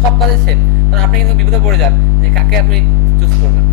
সব কাজে সেম, তখন আপনি কিন্তু বিপদে পড়ে যান যে কাকে আপনি চুজ করবেন।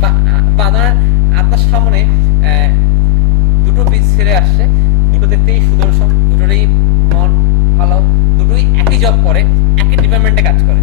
বা আপনার সামনে দুটো বীজ ছেড়ে আসছে, দুটো দেখতেই সুদর্শন, দুটোরই মন ভালো, দুটোই একই জব করে, একই ডিপার্টমেন্টে কাজ করে,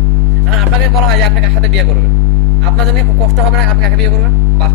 আর আপনাকে বলা হয় যে আপনি কার সাথে বিয়ে করবেন, আপনার জন্য খুব কষ্ট হবে না আপনি কাকে বিয়ে করবেন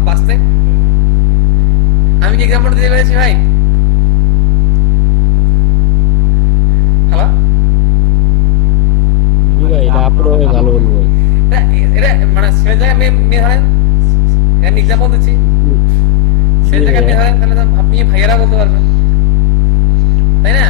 বাঁচতে? আমি কি এক্সাম্পল দিতে পেরেছি ভাই? হ্যালো, ভাই এটা আপনার ভালো বলবো ভাই। এটা মানে ছেলে জায়গায় মেয়ে ধরেন, এক্সাম্পল দিচ্ছি, ছেলে জায়গায় মেয়ে ধরেন, তাহলে তো আপনি ভাইয়েরা বলতে পারবেন, তাই না?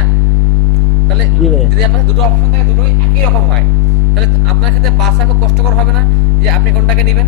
তাহলে যদি আপনার দুটো অপশন থাকে, দুটোই একই রকম হয়, তাহলে আপনার ক্ষেত্রে বাসা খুব কষ্টকর হবে না যে আপনি কোনটাকে নেবেন,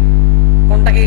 কোনটাকে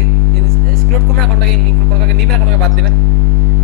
এক্সক্লুড করবেন, কোনটাকে ইনক্লুড, কোনটাকে নেবেন, কোনটাকে বাদ দেবেন?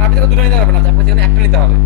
আপনি তো দুটো নিতে পারবেন না, আপনার জীবনে একটা নিতে হবে,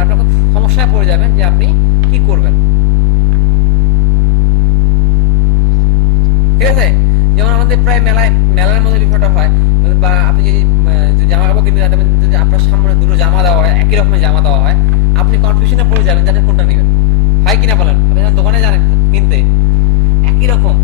আপনার খুব সমস্যায় পড়ে যাবেন যে আপনি কি করবেন। ঠিক আছে? যেমন আমাদের প্রায় মেলার মধ্যে বিষয়টা হয়, বা আপনি যদি জামা কাপড় কিনতে যাবেন, যদি আপনার সামনে দুটো জামা দেওয়া হয়, একই রকমের জামা দেওয়া হয়, আপনি কনফিউশনে পড়ে যাবেন যাতে কোনটা নেবেন, হয় কিনা বলেন? আপনি যখন দোকানে যান কিনতে, একই রকম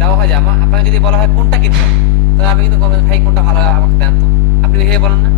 দেওয়া হয় জামা, আপনাকে যদি বলা হয় কোনটা কিনবেন, তাহলে আপনি কিন্তু বলবেন ভাই কোনটা ভালো হয় আমাকে দেন তো। আপনি ভেবে বলেন না,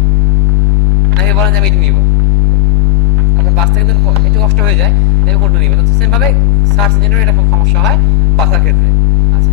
ভেবে বলেন যে আমি এটা নিব, আপনার বাসটা কিন্তু একটু কষ্ট হয়ে যায়, আমি কোনটা নিব। তো সেম ভাবে সার্চ ইঞ্জিনের এরকম সমস্যা হয় বাসার ক্ষেত্রে। আচ্ছা,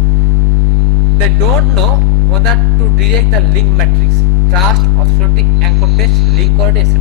they don't know whether to direct the link matrix, trust, authority, anchor test, link quality, etc.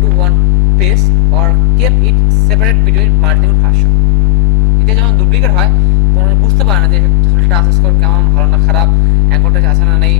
to one page or keep it separate between multiple version. এটা যখন ডুপ্লিকেট হয় তখন বুঝতে পারে না যে ট্রাস্ট স্কোর কেমন, ভালো না খারাপ, অ্যাঙ্কর টেস্ট আছে না নেই,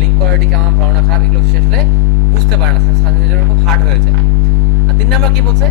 লিঙ্ক কোয়ালিটি কেমন, ভালো না খারাপ, এগুলো আসলে বুঝতে পারে না, খুব হার্ড হয়ে যায়। আর 3 নাম্বার কি বলছে,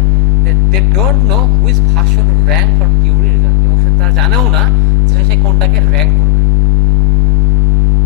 they don't know which version rank for query result, এবং তারা জানেও না যে সে কোনটাকে র্যাঙ্ক করবে,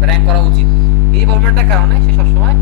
র্যাঙ্ক করা উচিত। এই প্রবলেমটার কারণে সে সবসময়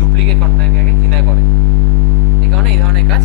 ডুপ্লিকেট কন্টেন্টকে ডিনাই করে, এই কারণে এই ধরনের কাজ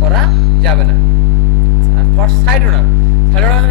করা যাবে না। For site owner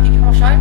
কি সমস্যা হয়?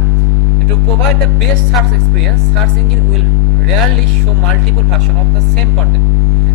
To provide the best search experience, search engine will rarely show multiple versions of the same content,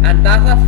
and thus are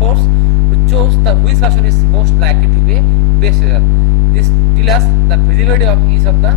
forced to choose the which version is most likely to be best result. This tells us the visibility of each of the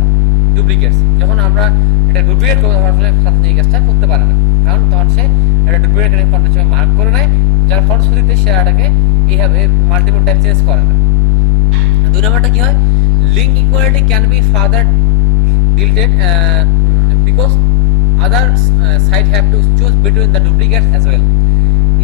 duplicates. যখন আমরা এটা duplicate করব তখন আসলে সাথে এই কাজটা করতে পারে না, কারণ তখন সে এটা ডুপ্লিকেট কন্টেন্ট হিসেবে মার্ক করে নেয়, যার ফলশ্রুতিতে সে এটাকে এইভাবে মাল্টিপল টাইপ চেঞ্জ করে না। 2 নাম্বারটা কি হয়, link equality can be further tilted because other site have to choose between the duplicates as well.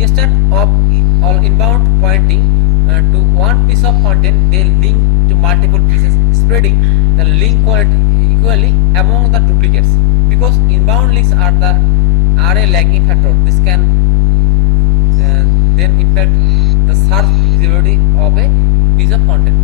Instead of all inbound pointing to one piece of content, they link to multiple pieces, spreading the link quality equally among the duplicates. Because inbound links are a lagging factor, this can then impact the search visibility of a piece of content.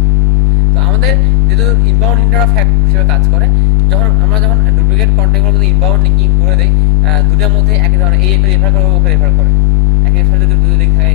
তো আমাদের যেহেতু inbound linker fact হিসেবে কাজ করে, আমরা যখন duplicate কন্টেন্টগুলো যদি ইনবাউন্ড লিঙ্কিং করে দেই, দুটোর মধ্যে একই ধরনের এই রেফার করে, ওকে রেফার করে, একই সাথে যদি দুটো লিঙ্ক থাকে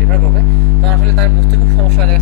রেফার করবে, তখন আসলে তার বুঝতে খুব সমস্যা হয়ে যাবে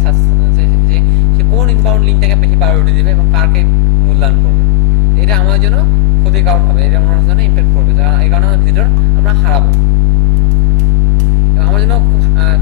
যে সে কোন ইনবাউন্ড লিঙ্কটাকে বেশি প্রায়োরিটি দেবে এবং কারকে মূল্যায়ন করবে। এটা আমাদের জন্য ক্ষতিকারক হবে, এটা আমার জন্য ইম্প্যাক্ট করবে, এই কারণে ভিতর আমরা হারাবো, আমার জন্য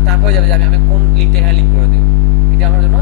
টাফ হয়ে যাবে যে আমি কোন লিঙ্কটা এখানে লিঙ্ক করে দেবো, এটা আমার জন্য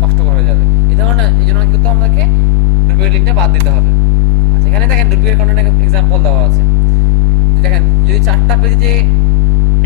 কষ্টকর হয়ে যাবে। এই জন্য কিন্তু আমাকে ডুপ্লিকেট লিঙ্কটা বাদ দিতে হবে। আচ্ছা, এখানে দেখেন ডুপ্লিকেট কন্টেন্টের এক্সাম্পল দেওয়া আছে। দেখেন যদি 4টা পেজে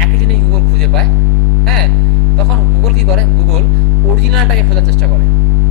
একই জিনিস গুগল খুঁজে পায়, হ্যাঁ, তখন গুগল কি করে, গুগল অরিজিনালটাকে খোঁজার চেষ্টা করে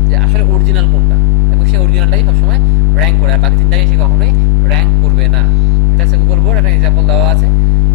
যে আসলে অরিজিনাল কোনটা, এবং সে অরিজিনালটাই সবসময় র্যাঙ্ক করে, আর বাকি 3টাকে সে কখনোই র্যাঙ্ক করবে না। এটা হচ্ছে গুগল বোর্ড, একটা এক্সাম্পল দেওয়া আছে,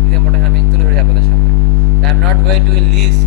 এক্সাম্পলটা আমি তুলে ধরি আপনাদের সামনে। I am not going to list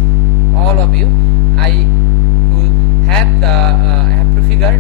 all of you. I will have to figure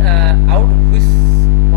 out which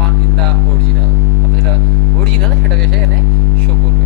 one in the original. আপনি যেটা অরিজিনাল সেটাকে এখানে শো করবে।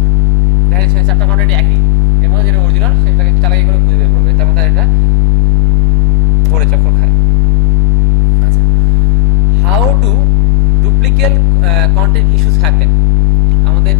দেখেন 4টা কন্টেন্ট একই, এর মধ্যে যেটা অরিজিনাল সেটাকে চালাকি করে খুঁজে বের করবে, তার মধ্যে এটা পরে চক্কর খায়। আচ্ছা, how to duplicate content issues happen, আমাদের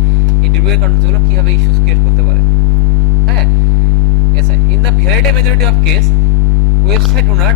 এই ডুপ্লিকেট কন্টেন্টগুলো কিভাবে ইস্যুস ক্রিয়েট করতে পারে। হ্যাঁ, yes sir. In the very majority of case, website owner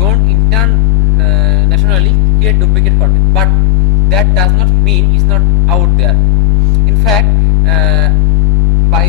don't internationally create duplicate content, but that does not mean it's not out there. In fact, by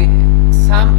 some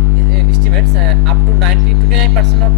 estimates, up to 99% of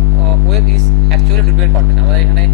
web is actually duplicate content. আমাদের এখানে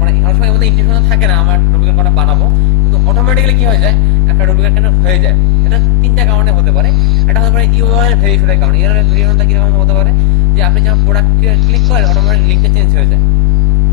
মানে অনেক সময় আমাদের intention থাকে না আমার duplicate content বানাবো, কিন্তু অটোমেটিক্যালি কি হয়ে যায়, একটা ডুপ্লিকেট কন্টেন্ট হয়ে যায়। এটা তিনটা কারণে হতে পারে। এটা হতে পারে ইউআরএল ভেরিফাইড কারণে। ইউআরএল ভেরিফাইডটা কি রকম হতে পারে, যে আপনি যখন প্রোডাক্ট ক্লিক করেন অটোমেটিক লিংকটা চেঞ্জ হয়ে যায়,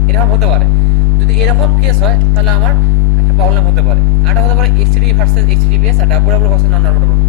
এরকম হতে পারে। যদি এরকম কেস হয় তাহলে আমার একটা প্রবলেম হতে পারে। আরটা হতে পারে এইচটিটিপি ভার্সেস এইচটিটিপিএস আর ডাব্লিউডাব্লিউ ভার্সেস নন ডাব্লিউডাব্লিউ।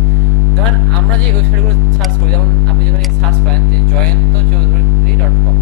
ধরেন আমরা যে ওয়েবসাইটগুলো সার্চ করি, যেমন আপনি যখন সার্চ করেন যে জয়ন্তচৌধুরী.com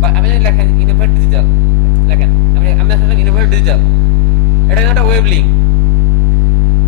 বা আপনি যদি লেখেন ইনোভেট ডিজিটাল, লেখেন আমি আসলে ইনোভেট ডিজিটাল, এটা কিন্তু একটা ওয়েব লিঙ্ক।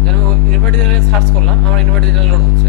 যখন ইনোভেট ডিজিটালে সার্চ করলাম, আমার ইনোভেট ডিজিটাল লোড হচ্ছে,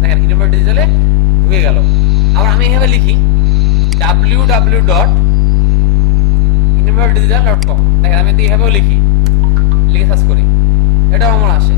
দেখেন ইনোভেট ডিজিটালে ঢুকে গেল। আবার আমি এভাবে লিখি www.innovatedigital.com, দেখেন আমি এইভাবেও লিখে সার্চ করি, এটাও আমার আসে।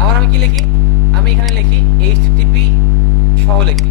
আবার আমি কি লিখি, আমি এখানে লিখি http সহ লিখি,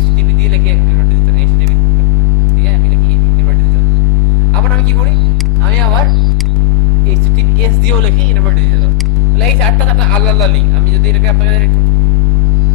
http দিয়ে লিখি ইনোভেট ডিজিটাল, http দিয়ে আমি লিখি ইনোভেট ডিজিটাল। আবার আমি কি করি, আমি আবার https দিয়েও লিখি ইনোভেট ডিজিটাল। তাহলে এই চারটা আলাদা আলাদা লিঙ্ক। আমি যদি এটাকে আপনাদের একটু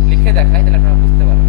লিখে দেখাই তাহলে আপনারা বুঝতে পারবেন।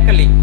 একটা লিঙ্ক,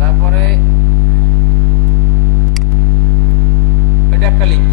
তারপরে এটা একটা লিঙ্ক,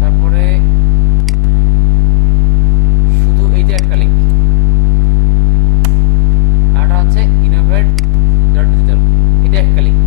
তারপরে শুধু এইটা একটা লিঙ্ক, আরটা হচ্ছে innovate.digital, এটা একটা লিঙ্ক।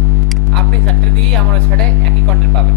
আপনি চারটে দিয়ে আমার ওয়েবসাইটে একই কন্টেন্ট পাবেন।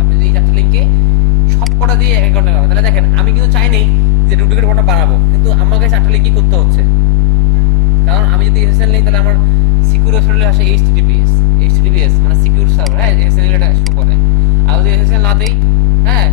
আপনি যদি এই চারটে লিঙ্কে সবকটা দিয়ে এক কন্টেন্ট পাবেন, তাহলে দেখেন আমি কিন্তু চাই নেই যে ডুপ্লিকেট কন্টেন্ট বানাবো, কিন্তু আমাকে চারটে লিঙ্কই করতে হচ্ছে। কারণ আমি যদি এসএসএল নেই তাহলে আমার সিকিউর ওয়েবসাইটে আসে এইচটিটিপিএস মানে সিকিউর সার্ভার, হ্যাঁ এসএসএল এটা শো করে। আর যদি এসএসএল না দেই, হ্যাঁ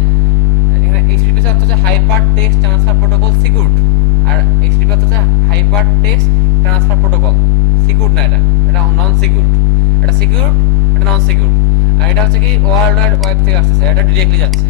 এখানে এইচটিটিপিএস অর্থ হচ্ছে hyper text transfer protocol secure, আর এইচটিটিপি অর্থ হচ্ছে hyper text transfer protocol. Secure না, এটা নন সিকিউর, এটা সিকিউর, এটা নন সিকিউর। আর এটা হচ্ছে কি ওয়ার্ল্ড ওয়েব থেকে আসছে, এটা ডিরেক্টলি যাচ্ছে।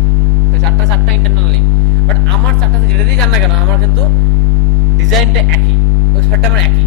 তো চারটা ইন্টারনাল লিঙ্ক, বাট আমার চারটা যেটা দিয়ে জান না কেন আমার কিন্তু ডিজাইনটা একই, ওয়েবসাইটটা আমার একই।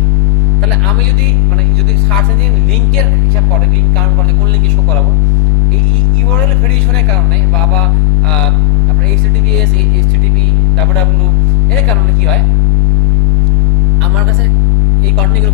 তাহলে আমি যদি যদি সার্চ ইঞ্জিন লিঙ্কের হিসাব করে, লিঙ্ক কাউন্ট করে কোন লিঙ্কে শো করাবো, এই ইউআরএল ভেরিফিকেশনের কারণে বা আপনার এইচটিটিপিএস এইচটিটিপি ডাব্লিউডাব্লিউ এর কারণে কি হয়, আমার কাছে এই কন্টেন্টগুলো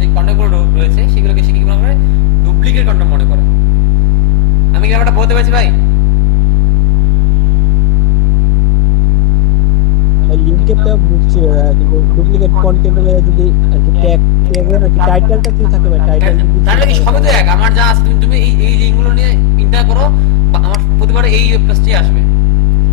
যে কন্টেন্টগুলো রয়েছে সেগুলোকে সে কি মনে করে ডুপ্লিকেট কন্টেন্ট মনে করে। আমি কি ব্যাপারটা বলতে পারছি ভাই? লিংকেরটা বুঝছি, কিন্তু ডুপ্লিকেট কন্টেন্টে যদি ট্যাগ টাইটেলটা কি থাকে ভাই, টাইটেল তাহলে কি সবই তো এক। আমার যা আছে তুমি এই লিঙ্কগুলো নিয়ে ইন্টার করো, আমার প্রতিবারে এই ওয়েব পেজটি আসবে।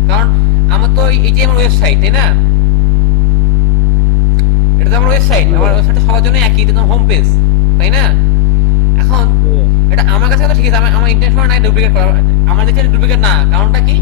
কারণ আমার তো এইটাই আমার ওয়েবসাইট, তাই না? এটা তো আমার ওয়েবসাইট, আমার ওয়েবসাইটটা সবার জন্য একই, এটা তো হোম পেজ, তাই না? এখন এটা আমার কাছে তো ঠিক আছে, আমার ইন্টেনশন নাই ডুপ্লিকেট করা, আমার কাছে ডুপ্লিকেট না। কারণটা কি,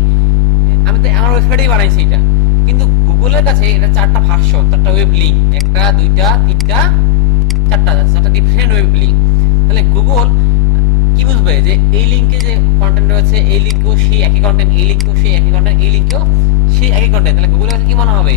আমি তো আমার ওয়েবসাইটেই বানাইছি এটা, কিন্তু গুগলের কাছে এটা চারটা ভার্সন, চারটা ওয়েব লিঙ্ক, একটা দুইটা তিনটা চারটা ডিফারেন্ট ওয়েব লিঙ্ক। তাহলে গুগল কি বুঝবে যে এই লিঙ্কে যে কন্টেন্ট রয়েছে এই লিঙ্কেও সেই একই কন্টেন্ট, এই লিঙ্কেও সেই একই কন্টেন্ট, এই লিঙ্কেও সেই একই কন্টেন্ট। তাহলে গুগলের কাছে কি মনে হবে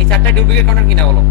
এই চারটা ডুপ্লিকেট কন্টেন্ট কিনা বলো?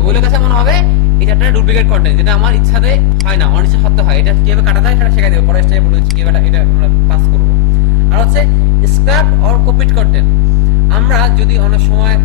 গুগলের কাছে মনে হবে এই চারটা ডুপ্লিকেট কন্টেন্ট, যেটা আমার ইচ্ছাতে হয় না, আমার ইচ্ছা সত্য হয়। এটা কিভাবে কাটা যায় সেটা শেখাই দেবো, পরে স্টেপে বলেছি কিভাবে এটা আমরা পাস করবো। আর হচ্ছে স্ক্র্যাপ অর কপিড কন্টেন্ট। আমরা যদি অনেক সময়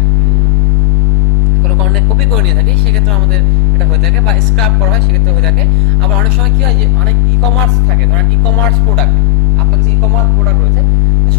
কোনো কন্টেন্ট কপি করে নিয়ে থাকি সেক্ষেত্রে আমাদের এটা হয়ে থাকে, বা স্ক্র্যাপ করা হয় সেক্ষেত্রে হয়ে থাকে। আবার অনেক সময় কি হয় যে অনেক ই কমার্স থাকে, ধরেন ই কমার্স প্রোডাক্ট, আপনার কাছে ই কমার্স প্রোডাক্ট রয়েছে,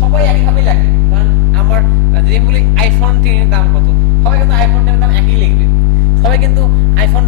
সবাই একইভাবে লেখে। কারণ আমার যদি আমি বলি আইফোন 10 এর দাম কত, সবাই কিন্তু আইফোন 10 এর দাম একই লিখবে, সবাই কিন্তু আইফোন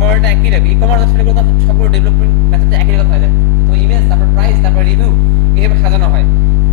মডেলটা একই রাখবে। ই কমার্স ওয়েবসাইটগুলো তো সবগুলো ডেভেলপমেন্ট মেথডটা একই রকম হয়ে যায়, তো ইমেজ তারপর প্রাইস তারপর রিভিউ এইভাবে সাজানো হয়।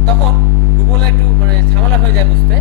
তখন গুগলে একটু ঝামেলা হয়ে যায় বুঝতে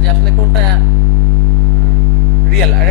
যে আসলে কোনটা রিয়েল আর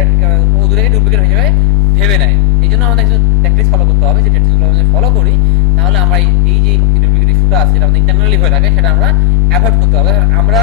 ওদের ডুপ্লিকেট হয়ে যাবে ভেবে নেয়। এই জন্য আমাদের কিছু ট্যাকটিক্স ফলো করতে হবে, যে ট্যাকটিক্সগুলো আমরা ফলো করি তাহলে আমরা এই যে ডুপ্লিকেট ইস্যুটা আছে যেটা আমাদের ইন্টারনালি হয়ে থাকে সেটা আমরা অ্যাভয়েড করতে হবে। আমরা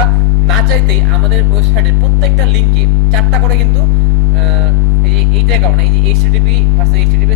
না চাইতেই আমাদের ওয়েবসাইটের প্রত্যেকটা লিঙ্কে 4টা করে কিন্তু এইটার কারণে এই যে HTTP ভার্সেস HTTP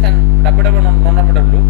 www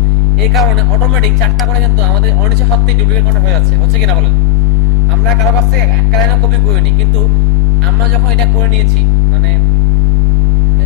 এই কারণে অটোমেটিক 4টা করে কিন্তু আমাদের অনিচ্ছা সত্ত্বেই ডুপ্লিকেট কন্টেন্ট হয়ে যাচ্ছে, হচ্ছে কিনা বলেন? আমরা কারো কাছ থেকে একটা লাইনও কপি করিনি, কিন্তু আমরা যখন এটা করে নিয়েছি, মানে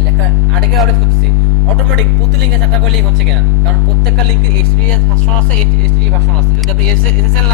একটা আর্টিকেল আপলোড করতেছি, অটোমেটিক প্রতি লিঙ্কে 4টা করে লিঙ্ক হচ্ছে কিনা, কারণ প্রত্যেকটা লিঙ্কের HTTP ভার্সন আছে, HTTP ভার্সন আছে। যদি আপনি SSL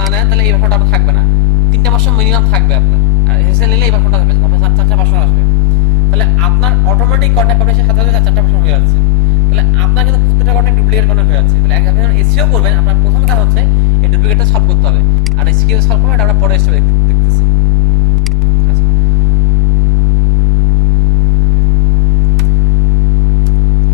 না নেন, তাহলে এই ভাষাটা আপনার থাকবে না, 3টা ভাষণ মিনিমাম থাকবে আপনার। আর SSL নিলে এই ভাষণটা থাকবে, আপনার 4টা ভাষণ আসবে। তাহলে আপনার অটোমেটিক কন্টেন্ট পাবলিশের সাথে সাথে 4টা ভাষণ হয়ে যাচ্ছে। তাহলে আপনার কিন্তু প্রত্যেকটা কন্টেন্ট ডুপ্লিকেট কন্টেন্ট হয়ে যাচ্ছে। তাহলে আপনি যখন SEO করবেন, আপনার প্রথম কাজ হচ্ছে এই ডুপ্লিকেটটা সলভ করতে হবে। আর এই SEO সলভ করবে, এটা আমরা পরে এসে দেখতেছি। আচ্ছা,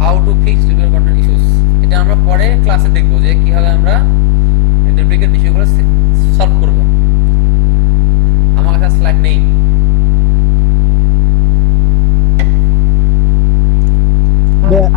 how to fix duplicate content issues, এটা আমরা পরে ক্লাসে দেখবো যে কিভাবে আমরা ডুপ্লিকেট ইস্যুগুলো সলভ করব। আমার কাছে স্লাইড নেই।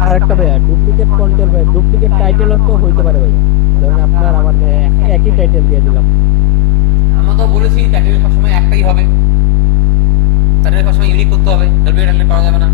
আরেকটা ভাইয়া, ডুপ্লিকেট কন্টেন্ট ভাই, ডুপ্লিকেট টাইটেলও তো হইতে পারে ভাইয়া। ধরেন আপনার আমার একই টাইটেল দিয়ে দিলাম। আমরা তো বলেছি টাইটেল সবসময় একটাই হবে, টাইটেল সবসময় ইউনিক করতে হবে, ডুপ্লিকেট টাইটেল করা যাবে না,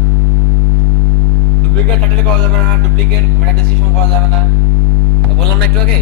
ডুপ্লিকেট টাইটেল করা যাবে না, ডুপ্লিকেট মেটা ডেসক্রিপশন করা যাবে না। বললাম না একটু আগে,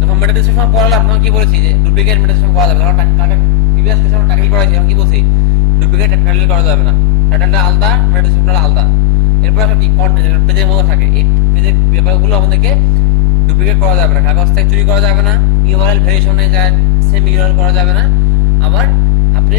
যখন মেটা ডেসক্রিপশন পড়ালাম তখন কি বলেছি যে ডুপ্লিকেট মেটা ডেসক্রিপশন করা যাবে না। তাকে প্রিভিয়াস ক্লাসে আমরা টাইটেল করাইছি, এখন কি বলছি ডুপ্লিকেট টাইটেল করা যাবে না, টাইটেলটা আলাদা, মেটা ডেসক্রিপশনটা আলাদা। এরপর কি কন্টেন্ট পেজের মধ্যে থাকে, এই পেজের ব্যাপারগুলো আমাদেরকে ডুপ্লিকেট করা যাবে না, কাগজ থেকে চুরি করা যাবে না, ইউআরএল ভেরিয়েশনে যায় সেম ইউআরএল করা যাবে না। আবার আপনি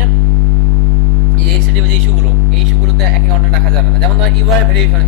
এই HTTP যে ইস্যুগুলো, এই ইস্যুগুলোতে একই কন্টেন্ট রাখা যাবে না। যেমন ধরেন ইউআরএল ভেরিয়েশন,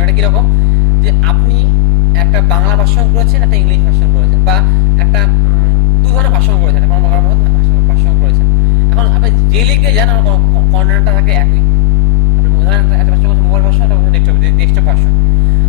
এটা কিরকম যে আপনি একটা বাংলা ভার্সন করেছেন, একটা ইংলিশ ভার্সন করেছেন, বা একটা দু ধরনের ভার্সন করেছেন, একটা বাংলা ভার্সন করেছেন। এখন আপনি যে লিঙ্কে যান, আমার কন্টেন্টটা থাকে একই। আপনি ধরেন একটা ভার্সন করছেন মোবাইল ভার্সন, একটা ডেস্কটপ ভার্সন।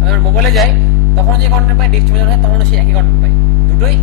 আমি মোবাইলে যাই, তখন যে কন্টেন্ট পাই ডেস্কটপে যখন হয় তখন সেই একই কন্টেন্ট পাই। দুটোই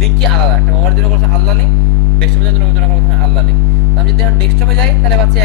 লিঙ্কই আলাদা, একটা মোবাইলের জন্য করছে আলাদা লিঙ্ক, ডেস্কটপের জন্য করছে আলাদা লিঙ্ক। আমি যদি ডেস্কটপে যাই তাহলে পাচ্ছি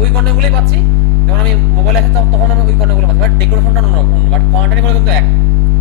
ওই কন্টেন্টগুলোই পাচ্ছি, যখন আমি মোবাইলে আসি তখন আমি ওই কন্টেন্টগুলো পাচ্ছি, বাট ডেকোরেশনটা অন্য, বাট কন্টেন্টগুলো কিন্তু এক।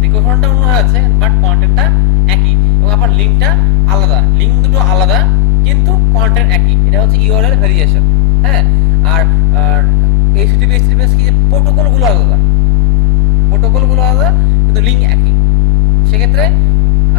ডেকোরেশনটা অন্য হয়েছে, বাট কন্টেন্টটা একই, এবং আপনার লিঙ্কটা আলাদা, লিঙ্ক দুটো আলাদা কিন্তু কন্টেন্ট একই। এটা হচ্ছে ইউআরএল ভেরিয়েশন। হ্যাঁ, আর HTTP কি প্রোটোকলগুলো আলাদা, কিন্তু লিঙ্ক একই। সেক্ষেত্রে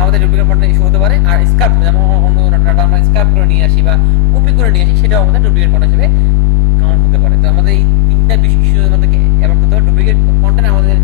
আমাদের ডুপ্লিকেট কন্টেন্ট ইস্যু হতে পারে। আর স্ক্রাপ্ট, যেমন অন্য ডাটা আমরা স্ক্রাপ্ট করে নিয়ে আসি বা কপি করে নিয়ে আসি, সেটাও আমাদের ডুপ্লিকেট কন্টেন্ট হিসেবে কাউন্ট হতে পারে। তো আমাদের এই 3টা ইস্যু আমাদেরকে অ্যাভয়েড করতে হবে। ডুপ্লিকেট কন্টেন্ট আমাদের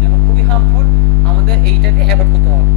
জন্য খুবই হার্মফুল, আমাদের এইটাকে অ্যাভয়েড করতে হবে।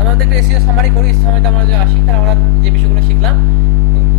আমাদের একটা SEO সামারি করি, সামারিতে আমরা যে আসি, তাহলে আমরা যে বিষয়গুলো শিখলাম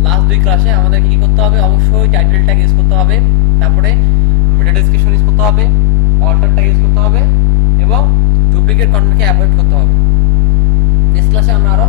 লাস্ট 2 ক্লাসে, আমাদেরকে কি করতে হবে? অবশ্যই টাইটেল ট্যাগ ইউজ করতে হবে, তারপরে মেটা ডেসক্রিপশন ইউজ করতে হবে, অল্টার ট্যাগ ইউজ করতে হবে, এবং ডুপ্লিকেট কন্টেন্টকে অ্যাভয়েড করতে হবে। নেক্সট ক্লাসে আমরা আরো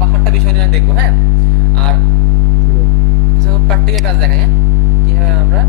5টা বিষয় নিয়ে দেখবো। হ্যাঁ, আর প্র্যাকটিক্যাল কাজ দেখা যায় কিভাবে আমরা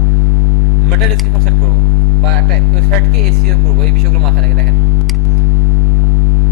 মেটা ডেসক্রিপশন সেট করবো বা একটা ওয়েবসাইটকে SEO করবো, এই বিষয়গুলো মাথায় রেখে দেখেন।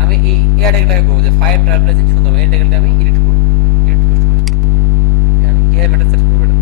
আমি এই ট্যাগটাকে করবো যে ফাইভ ট্রায়াল প্লেসিং সুন্দর, এই ট্যাগটা আমি এডিট করবো, পোস্ট করবো, আমি কিভাবে মেটা সেট করবো এটা।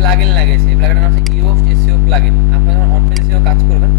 প্লাগইন লাগিয়েছি, এই প্লাগইনের নাম হচ্ছে ইউএফ SEO প্লাগইন। আপনারা যখন অনলাইন SEO কাজ করবেন,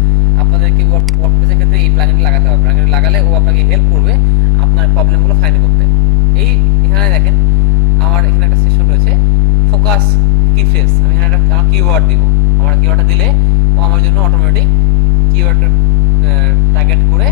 আপনাদেরকে ওয়ার্ডপ্রেসের ক্ষেত্রে এই প্লাগইনটা লাগাতে হবে। প্লাগইন লাগালে ও আপনাকে হেল্প করবে আপনার প্রবলেমগুলো ফাইন্ড করতে। এই এখানে দেখেন আমার এখানে একটা সেকশন রয়েছে ফোকাস কিফ্রেজ। আমি এখানে একটা কিওয়ার্ড দিব, আমার কিওয়ার্ডটা দিলে ও আমার জন্য অটোমেটিক কিওয়ার্ডটা টার্গেট করে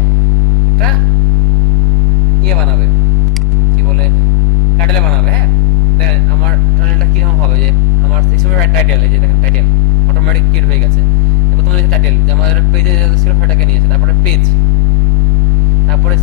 একটা বানাবে, কি বলে টাইটেল বানাবে। হ্যাঁ, আমার টাইটেলটা কিরকম হবে, যে আমার টাইটেল, এই যে দেখেন টাইটেল অটোমেটিক ক্রিয়েট হয়ে গেছে। প্রথমে টাইটেল যে আমাদের পেজে ছিল সেটাকে নিয়েছে, তারপরে পেজ, তারপরে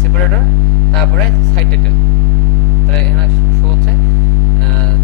সেপারেটর, তারপরে সাইট টাইটেল। তাহলে এখানে শো হচ্ছে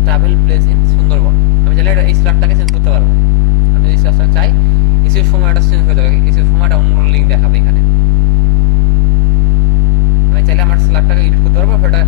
ট্রাভেল প্লেস ইন সুন্দরবন। আমি চাইলে এই স্ল্যাবটাকে চেঞ্জ করতে পারবো। আমি এই স্ল্যাবটা চাই, এসির সময়টা চেঞ্জ হয়ে যাবে, এসির সময়টা অন্য লিঙ্ক দেখাবে এখানে। আমি চাইলে আমার স্ল্যাবটাকে এডিট করতে পারবো, সেটা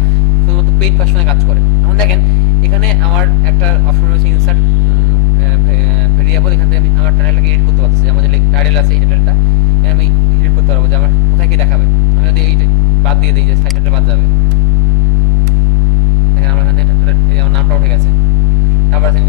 শুধুমাত্র পেজ পার্সনে কাজ করে। এখন দেখেন এখানে আমার একটা অপশন রয়েছে ইনসার্ট ভেরিয়েবল। এখান থেকে আমি আমার টাইটেলটাকে এডিট করতে পারতেছি। আমার যে টাইটেল আছে এই টাইটেলটা আমি এডিট করতে পারবো, যে আমার কোথায় কি দেখাবে। আমি যদি এই বাদ দিয়ে দিই, যে সাইটেলটা বাদ যাবে, দেখেন আমার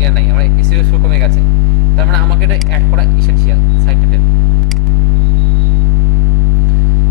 ইয়ে নাই, আমার এসইও শো কমে গেছে। তার মানে আমাকে এটা অ্যাড করা এসেনশিয়াল সাইট টাইটেল।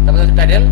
তারপরে হচ্ছে টাইটেল,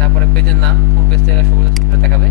তারপরে পেজের নাম, কোন পেজ থেকে শুরু সেটা দেখাবে।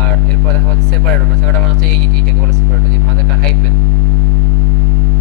আর এরপর দেখা হচ্ছে সেপারেটর, সেপারেটর মানে হচ্ছে এইটাকে বলে সেপারেটর, যে মাঝে একটা হাইফেন,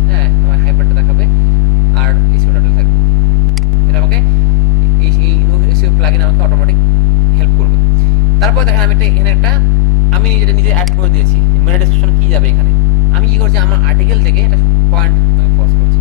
হ্যাঁ আমার হাইফেনটা দেখাবে। আর এসইও টাইটেল থাকবে, এটা আমাকে এই এসইও প্লাগইন আমাকে অটোমেটিক হেল্প করবে। তারপর দেখেন আমি এখানে একটা আমি যেটা নিজে অ্যাড করে দিয়েছি, মেটা ডেসক্রিপশন কি যাবে এখানে। আমি কি করছি, আমার আর্টিকেল থেকে একটা পয়েন্ট আমি পজ করছি,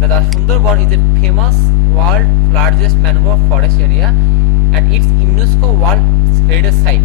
the Sundarban is a famous world largest mangrove forest area at its UNESCO world heritage site.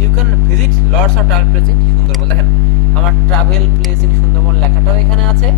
You can visit lots of travel place in Sundarban. দেখেন আমার ট্রাভেল প্লেস ইন সুন্দরবন লেখাটাও এখানে আছে,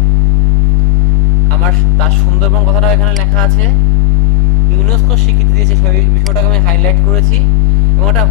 আমার তার সুন্দরবন কথাটাও এখানে লেখা আছে, ইউনেস্কো স্বীকৃতি দিয়েছে সেই বিষয়টাকে আমি হাইলাইট করেছি, এবং ওটা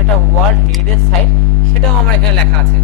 একটা ওয়ার্ল্ড হেরিটেজ সাইট সেটাও আমার এখানে লেখা আছে।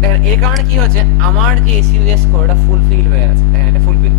দেখেন এর কারণে কি হচ্ছে, আমার যে এসইও স্কোর এটা ফুলফিল হয়ে আছে। দেখেন এটা ফুলফিল,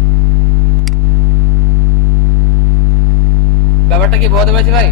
ব্যাপারটা কি বোঝাতে পারছি ভাই?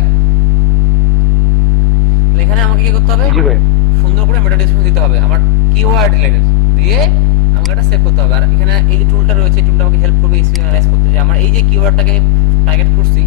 এখানে আমাকে কি করতে হবে, সুন্দর করে মেটা ডেসক্রিপশন দিতে হবে, আমার কিওয়ার্ড রিলেটেড দিয়ে আমাকে এটা সেভ করতে হবে। আর এখানে এই যে টুলটা রয়েছে, টুলটা আমাকে হেল্প করবে এসইও অ্যানালাইজ করতে, যে আমার এই যে কিওয়ার্ডটাকে টার্গেট করছি,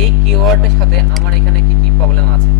এই কিওয়ার্ডের সাথে আমার এখানে কি কি প্রবলেম আছে,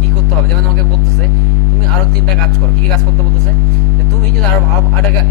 কি করতে হবে। যেমন আমাকে বলতেছে তুমি আরো 3টা কাজ করো, কি কাজ করতে বলতেছে, যে তুমি যদি আরো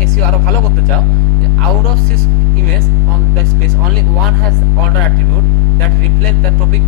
এসইও আরো ভালো করতে চাও, যে out of 6 image on the space only one has order attribute that reflect the topic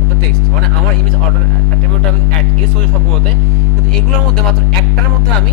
of the text. মানে আমার ইমেজ অর্ডার অ্যাট্রিবিউট আমি অ্যাড ইউজ করি সবগুলোতে, কিন্তু এগুলোর মধ্যে মাত্র একটার মধ্যে আমি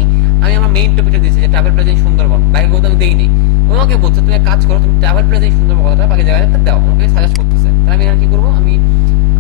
আমার মেইন টপিকটা দিয়েছি, যে ট্রাভেল প্লেস ইন সুন্দরবন, বাকিগুলো আমি দেইনি। তোমাকে বলছে তুমি কাজ করো, তুমি ট্রাভেল প্লেস ইন সুন্দরবন কথাটা বাকি জায়গায় দাও, আমাকে সাজেস্ট করতেছে। তাহলে আমি এখানে কি করবো, আমি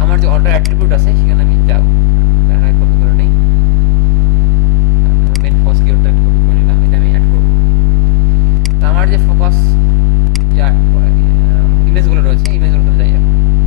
আমার যে অর্ডার অ্যাট্রিবিউট আছে সেখানে আমি যাবো, কপি করে নেই, মেইন ফার্স্ট কিওয়ার্ডটা কপি করে নিলাম, এটা আমি অ্যাড করব। আমার যে ফোকাস যা ইমেজগুলো রয়েছে, ইমেজগুলো যাই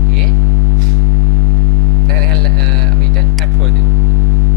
গিয়ে দেখেন আমি এটা অ্যাড করে দিব,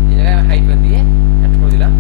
এই জায়গায় আমি হাইফেন দিয়ে অ্যাড করে দিলাম,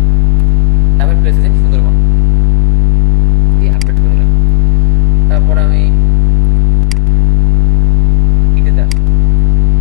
তারপর প্রেসিডেন্ট সুন্দরবন দিয়ে আপডেট করে দিলাম। তারপর আমি এটাতে আসবো,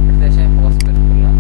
এটাতে এসে ফোকাস করলাম,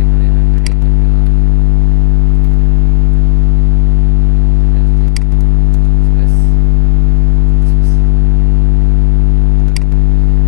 এখানে আমি একটা হাইফেন দিলাম,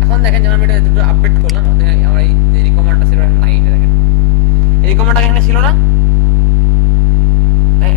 এখন দেখেন যেমন আমি এটা দুটো আপডেট করলাম, আমার এই রিকমেন্ডটা ছিল নাই, দেখেন এই রিকমেন্ডটা এখানে ছিল না,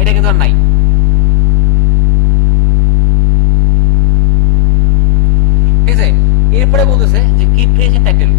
এটা কিন্তু আর নাই। ঠিক আছে, এরপরে বলতেছে যে কি phrase title,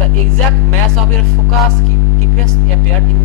the exact match of your focus key phrase appeared in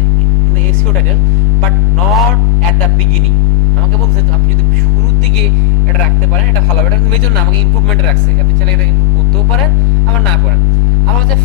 the SEO title but not at the beginning। আমাকে বলতেছে আপনি যদি শুরুর দিকে এটা রাখতে পারেন এটা ভালো হবে, এটা কিন্তু মেজর না, আমাকে ইমপ্রুভমেন্ট রাখছে, আপনি চাইলে এটা ইমপ্রুভ করতেও পারেন আবার না পারেন। আবার হচ্ছে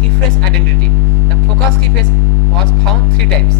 কি phrase identity, the focus key phrase was found 3 times,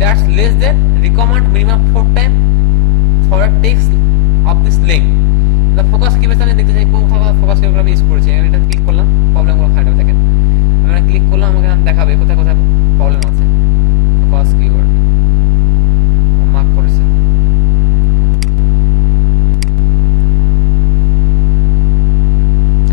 that's less than recommend minimum 4 times for a text of this length। the focus key phrase আমি দেখতে চাই কোন ফোকাস কিওয়ার্ড আমি ইউজ করেছি, আমি এটা ক্লিক করলাম, প্রবলেমগুলো ফাইন্ড হবে। দেখেন আমি ক্লিক করলাম, আমাকে দেখাবে কোথায় কোথায় প্রবলেম আছে, ফোকাস কিওয়ার্ড মার্ক করেছে।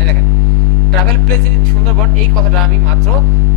এই দেখেন ট্রাভেল প্লেস ইন সুন্দরবন, এই কথাটা আমি মাত্র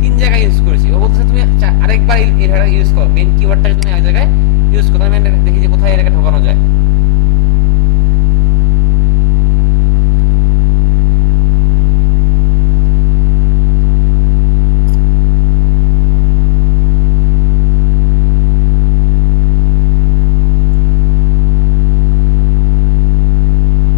3 জায়গায় ইউজ করেছি। ও বলতেছে তুমি আরেকবার এটা ইউজ করো, মেইন কিওয়ার্ডটা তুমি এক জায়গায় ইউজ করো, আমি দেখি যে কোথায় এটাকে ঢোকানো যায়।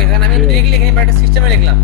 হয়ে গেছে, আমি ডিরেক্টলি এখানে একটা সিস্টেমে লিখলাম,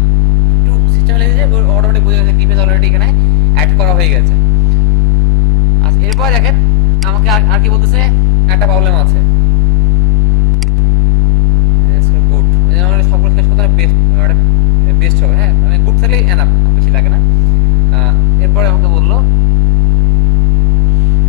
একটু সিস্টেমে লিখে অটোমেটিক বুঝে গেছে কিপেজ অলরেডি এখানে অ্যাড করা হয়ে গেছে। আচ্ছা এরপর দেখেন আমাকে আর কি বলতেছে, একটা প্রবলেম আছে, গুড মানে সকল শেষ কথা বেস্ট হবে। হ্যাঁ মানে গুড থাকলেই এনাফ, বেশি লাগে না। এরপরে আমাকে বললো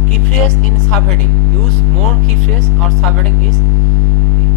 key phrase in subheading, use more key phrase or subheading is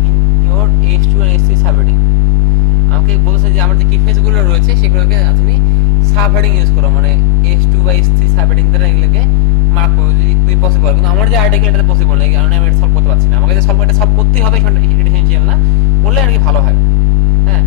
in your H2 and H3 subheading। আমাকে বলছে যে আমার যে কি ফ্রেজ গুলো রয়েছে সেগুলোকে তুমি সাবহেডিং ইউজ করো, মানে H2 বা H3 সাবহেডিং দ্বারা এগুলোকে মার্ক করো যদি তুমি পসিবল। কিন্তু আমার যে আর্টিকেলটা পসিবল না, কারণ আমি এটা সলভ করতে পারছি না। আমাকে যে সলভ করতেই হবে এটা এসেনশিয়াল না, করলে আর কি ভালো হয়। হ্যাঁ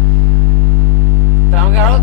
তো আমাকে আরো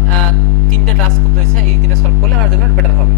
3টে টাস্ক করতে হয়েছে, এই 3টা সলভ করলে আমার জন্য বেটার হবে।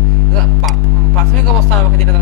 প্রাথমিক অবস্থা আমাকে যেটা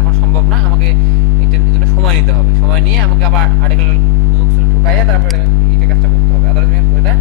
এখন সম্ভব না, আমাকে এটার জন্য সময় নিতে হবে, সময় নিয়ে আমাকে আবার আর্টিকেল ঢুকাইয়া তারপরে এই কাজটা করতে হবে, আদারওয়াইজ আমি এটা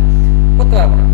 করতে পারবো না।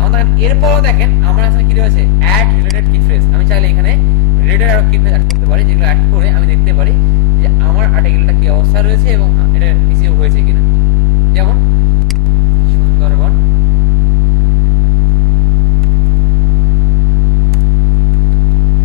আমাদের এরপরও দেখেন আমার এখানে কি রয়েছে, অ্যাড রিলেটেড কি ফ্রেজ। আমি চাইলে এখানে রিলেটেড আরো কি ফ্রেজ অ্যাড করতে পারি, যেগুলো অ্যাড করে আমি দেখতে পারি যে আমার আর্টিকেলটা কি অবস্থা রয়েছে এবং এটা রিসিভ হয়েছে কিনা। যেমন সুন্দরবন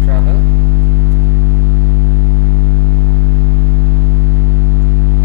ট্রাভেল,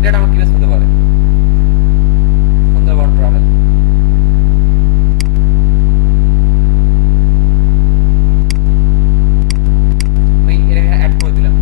এটা আমার কি হতে পারে, সুন্দরবন ট্রাভেল। আমি এটা অ্যাড করে দিলাম,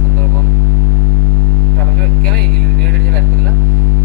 সুন্দরবন ট্রাভেল আমি রিলেটেড হিসেবে অ্যাড করে দিলাম।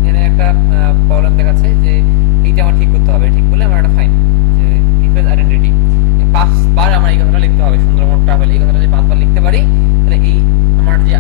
এখানে একটা প্রবলেম দেখাচ্ছে যে এইটা আমার ঠিক করতে হবে, ঠিক করলে আমার একটা ফাইন যে কিফেজ আইডেন্টিটি 5বার আমার এই কথাটা লিখতে হবে, সুন্দরবন ট্রাভেল এই কথাটা যদি 5বার লিখতে পারি তাহলে এই আমার যে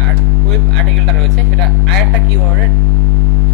ওয়েব আর্টিকেলটা রয়েছে সেটা আরেকটা কিওয়ার্ডের,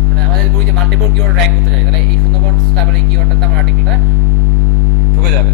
মানে আমাদের বলি যে মাল্টিপল কিওয়ার্ড র্যাঙ্ক করতে চাই, তাহলে এই সুন্দরবন ট্রাভেল এই কিওয়ার্ডটাতে আমার আর্টিকেলটা ঢুকে যাবে।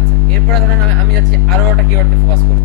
আচ্ছা এরপরে ধরেন আমি যাচ্ছি আরো একটা কিওয়ার্ডকে ফোকাস করবো,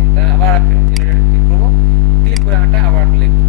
এটা আবার ক্লিক করবো, ক্লিক করে একটা আবার লিখবো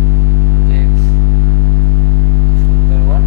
যে সুন্দরবন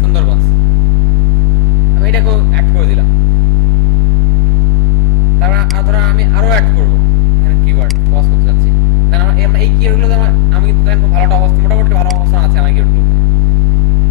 সুন্দরবন, আমি এটাকে অ্যাড করে দিলাম। তারপর ধরো আমি আরো অ্যাড করবো এখানে কিওয়ার্ড ফোকাস করতে যাচ্ছি, তাহলে আমার এই কিওয়ার্ডগুলো আমি কিন্তু ভালো অবস্থা, মোটামুটি ভালো অবস্থা আছে আমার কিওয়ার্ডগুলো,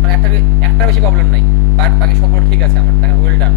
মানে একটা বেশি প্রবলেম নাই, বাট বাকি সবগুলো ঠিক আছে আমার, ওয়েল ডান।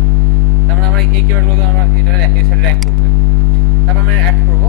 তারপরে আমার এই কিওয়ার্ডগুলো আমার এটা র্যাঙ্ক করবে। তারপর আমি অ্যাড করবো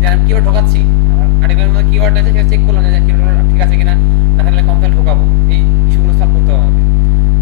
যে আমি কিওয়ার্ড ঢোকাচ্ছি, আমার আর্টিকেলের মধ্যে কিওয়ার্ড আছে সেটা চেক করলাম যে কিওয়ার্ডগুলো ঠিক আছে কিনা, না থাকলে কমপ্লেন ঢোকাবো, এই ইস্যুগুলো সলভ করতে হবে আমাকে।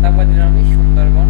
তারপর দিলাম আমি সুন্দরবন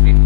ট্রিপ।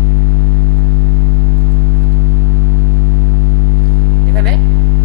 এখানে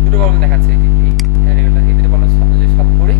দুটো প্রবলেম দেখাচ্ছে, এই দুটো প্রবলেম সলভ করি।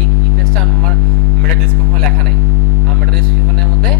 এই ইমেজটা আমার মেটা ডেসক্রিপশনে লেখা নাই, আমার মেটা ডেসক্রিপশনের মধ্যে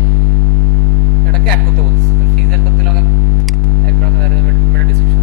এটাকে অ্যাড করতে বলছে, ফিজ অ্যাড করতে লাগা একবার মেটা ডেসক্রিপশন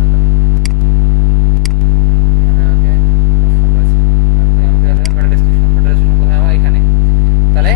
এখানে, তাহলে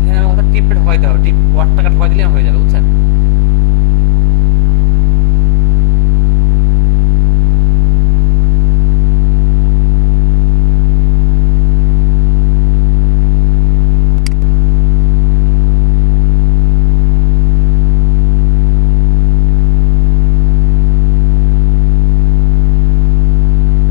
এখানে আমাকে টিপটা ঢোকাই দেওয়া, টিপ ওয়ার্ডটাকে ঢোকাই দিলে হয়ে যাবে, বুঝছেন?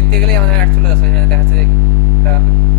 দেখতে গেলে আমাদের অ্যাড চলে যাচ্ছে, দেখাচ্ছে এটা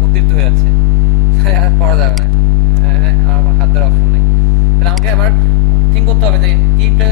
অতিরিক্ত হয়ে যাচ্ছে, পড়া যাবে না, আমার হাত ধরার অপশন নেই। তাহলে আমাকে আবার থিঙ্ক করতে হবে যে টিপটা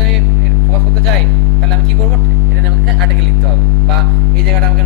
ফোকাস করতে চাই, তাহলে আমি কি করবো, এটা নিয়ে আমাকে আর্টিকেল লিখতে হবে, বা এই জায়গাটা আমাকে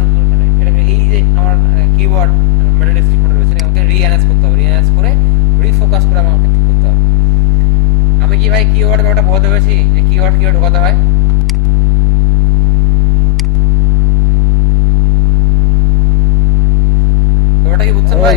এটাকে এই যে আমার কিওয়ার্ড মেটা ডেসক্রিপশনে রয়েছে আমাকে রিঅ্যানালাইজ করতে হবে, রিঅ্যানালাইজ করে রিফোকাস করে আমাকে ঠিক করতে হবে। আমি কি ভাই কিওয়ার্ড ব্যাপারটা বোঝাতে পেরেছি যে কিওয়ার্ড ঢোকাতে হয়? ওটা কি বুঝছেন ভাই?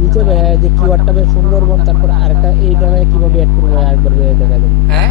নিচে যে কিওয়ার্ডটা সুন্দরবন, তারপর আরেকটা এই জায়গায় কিভাবে অ্যাড করব আরেকবার দেখা যাবে। হ্যাঁ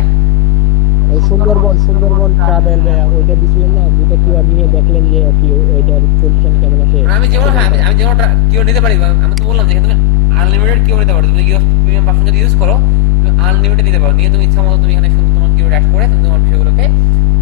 সুন্দরবন ট্রাভেল ভাইয়া ওইটা দিছিলেন না, দুটো কিওয়ার্ড নিয়ে দেখলেন যে আর কি ওইটার পজিশন কেমন আছে। আমি যেমন আমি যেমন কিওয়ার্ড নিতে পারি, আমি তো বললাম যে তুমি আনলিমিটেড কিওয়ার্ড নিতে পারো, তুমি প্রিমিয়াম ভার্সন যদি ইউজ করো তুমি আনলিমিটেড নিতে পারো, নিয়ে তুমি ইচ্ছা মতো তুমি এখানে শুধু তোমার কিওয়ার্ড অ্যাড করে তুমি তোমার বিষয়গুলোকে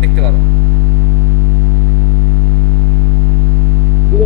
দেখতে পারো।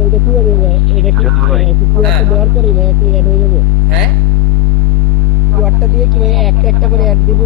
এটা কি হবে ভাই, এটা কি কিওয়ার্ড দেওয়ার পরে ভাই কি অ্যাড হয়ে যাবে? হ্যাঁ কিওয়ার্ডটা দিয়ে কি ভাই একটা একটা করে অ্যাড দিব?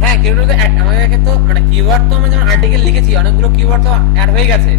হ্যাঁ কিওয়ার্ড আমাদের তো মানে কিওয়ার্ড তো আমরা যেমন আর্টিকেল লিখেছি অনেকগুলো কিওয়ার্ড তো অ্যাড হয়ে গেছে,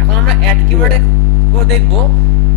এখন আমরা অ্যাড কিওয়ার্ডে দেখবো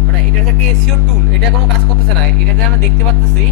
মানে এটা হচ্ছে কি এসইও টুল, এটা কোনো কাজ করতেছে না, এটাতে আমরা দেখতে পাচ্ছি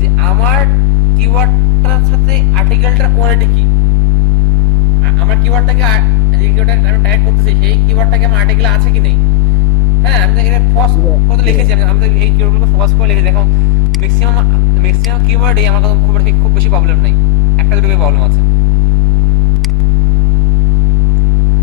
যে আমার কিওয়ার্ডটার সাথে আর্টিকেলটার কোয়ালিটি কি, আমার কিওয়ার্ডটাকে যে কিওয়ার্ডটা আমি টাইপ করতেছি সেই কিওয়ার্ডটাকে আমার আর্টিকেলে আছে কি নেই। হ্যাঁ আমি এখানে ফোকাস করে লিখেছি, আমি আমাদের এই কিওয়ার্ডগুলো ফোকাস করে লিখে দেখো ম্যাক্সিমাম কিওয়ার্ডে আমার খুব বেশি প্রবলেম নাই, একটা দুটো প্রবলেম আছে।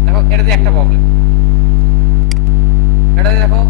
দেখো এটাতে একটা প্রবলেম, এটাতে দেখো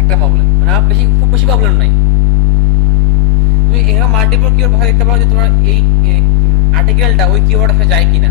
একটা প্রবলেম, মানে খুব বেশি প্রবলেম নাই। তুমি এখানে মাল্টিপল কিওয়ার্ড ভাবে দেখতে পারো যে তোমার এই আর্টিকেলটা ওই কিওয়ার্ডের সাথে যায় কিনা,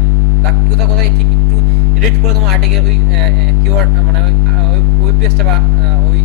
কোথাও কোথায় ঠিক একটু রেড করে তোমার আর্টিকেল ওই কিওয়ার্ড মানে ওই ওয়েব পেজটা বা ওই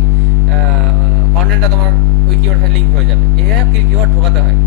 কন্টেন্টটা তোমার ওই কিওয়ার্ডের সাথে লিংক হয়ে যাবে। এইভাবে কিওয়ার্ড ঢোকাতে হয়।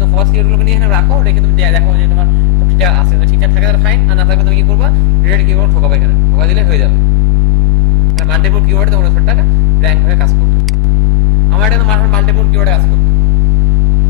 তো ফার্স্ট কিওয়ার্ডগুলোকে নিয়ে এখানে রাখো, রেখে তুমি দেখো যে তোমার ঠিকঠাক আছে, ঠিকঠাক থাকে তাহলে ফাইন, আর না থাকলে তুমি কি করবা রিলেটেড কিওয়ার্ড ঢোকাবে, এখানে ঢোকা দিলে হয়ে যাবে। মাল্টিপল কিওয়ার্ডে তোমার ওয়েবসাইটটা র্যাঙ্ক হয়ে কাজ করবে। আমার এটা মাল্টিপল কিওয়ার্ডে কাজ করবে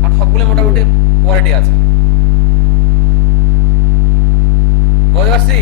আর সবগুলো মোটামুটি কোয়ালিটি আছে, বুঝতে পারছি?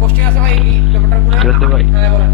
কোশ্চেন আছে ভাই এই ব্যাপারটাগুলো? হ্যাঁ বলেন।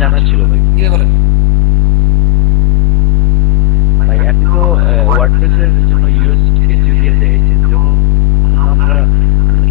জানার ছিল ভাই, কি বলেন ভাই আপনি তো ওয়ার্ডপ্রেসের জন্য ইউএস এসইও দিয়ে দিয়েছেন, যখন আমরা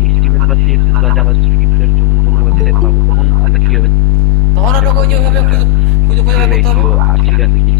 এইচটিএমএল বা সিএসএস বা জাভাস্ক্রিপ্টের জন্য কোনো ওয়েবসাইট পাবো তখন আগে কি হবে? তখন আপনাকে ওই যেভাবে খুঁজে বের করতে হবে, ঠিক আছে কি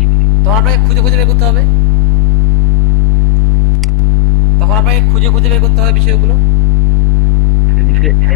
তখন আপনাকে খুঁজে বের করতে হবে, তখন আপনাকে খুঁজে বের করতে হবে বিষয়গুলো।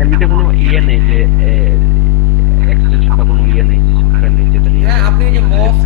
এমনিতে কোনো ইয়ে নেই যে এক্সটেনশন বা কোনো ইয়ে নেই যে সফটওয়্যার নেই যেটা নিয়ে হ্যাঁ আপনি যে মস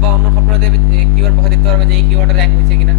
বা অন্য সফটওয়্যার দিয়ে কিওয়ার্ড ভাবে দেখতে পারবেন যে এই কিওয়ার্ডের র্যাঙ্ক হয়েছে কিনা,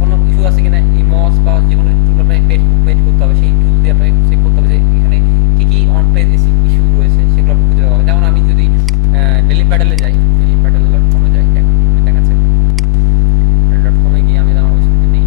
কোনো ইস্যু আছে কিনা। এই মস বা যে কোনো টুল আপনাকে পেজ করতে হবে, সেই টুল দিয়ে আপনাকে চেক করতে হবে যে এখানে কি কি অন পেজ ইস্যু রয়েছে, সেগুলো আপনি খুঁজে পাবেন। যেমন আমি যদি ডেলি প্যাডেলে যাই, ডেলি প্যাডেল.com যাই, দেখাচ্ছে .com গিয়ে আমি আমার ওয়েবসাইটে নেই,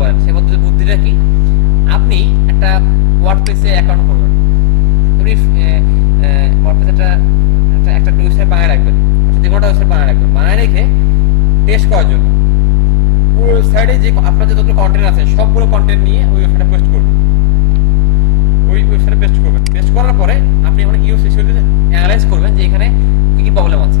ওই ওয়েবসাইটে পেস্ট করবেন। পেস্ট করার পরে আপনি এখন ইউএস এসইওতে অ্যানালাইজ করবেন যে এখানে কি কি প্রবলেম আছে,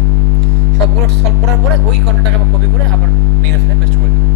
সবগুলো সলভ করার পরে ওই কন্টেন্টটাকে আবার কপি করে আবার মেইন ওয়েবসাইটে পেস্ট করে দেবেন,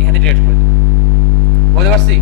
এখানে ডিলিট করে দেবেন। বুঝতে পারছি?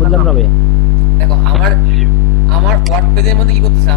বুঝলাম না ভাইয়া। দেখো আমার ওয়ার্ড পেজের মধ্যে কি করতেছে,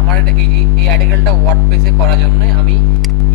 আমার এটা এই আর্টিকেলটা ওয়ার্ড পেজে করার জন্য আমি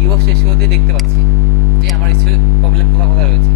ইউএস এসইও দিয়ে দেখতে পাচ্ছি যে আমার এসইও প্রবলেম কোথায় রয়েছে।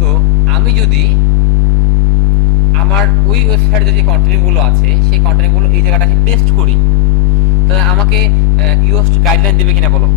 তো আমি যদি আমার ওই ওয়েবসাইটে যে কন্টেন্টগুলো আছে সেই কন্টেন্টগুলো এই জায়গাটাকে পেস্ট করি, তাহলে আমাকে ইউএস গাইডলাইন দেবে কিনা বলো?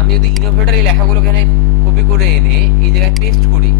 আমি যদি ইনোভেটর এই লেখাগুলো এখানে কপি করে এনে এই জায়গায় পেস্ট করি,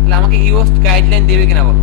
তাহলে আমাকে ইউএস গাইডলাইন দেবে কিনা বলো?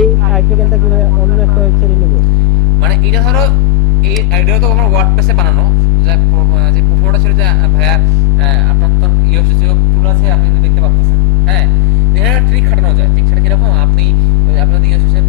এই আর্টিকেলটা কি অন্য একটা ওয়েবসাইটে নেব? মানে এটা ধরো এই আইডিয়া তো আমার ওয়ার্ডপ্রেসে বানানো, যে প্রশ্নটা ছিল যে ভাইয়া আপনার তো ইউএসএসইও টুল আছে, আপনি তো দেখতে পাচ্ছেন। হ্যাঁ, এখানে ট্রিক খাটানো যায়। ঠিক সেটা কিরকম, আপনি আপনার ইউএসএসইও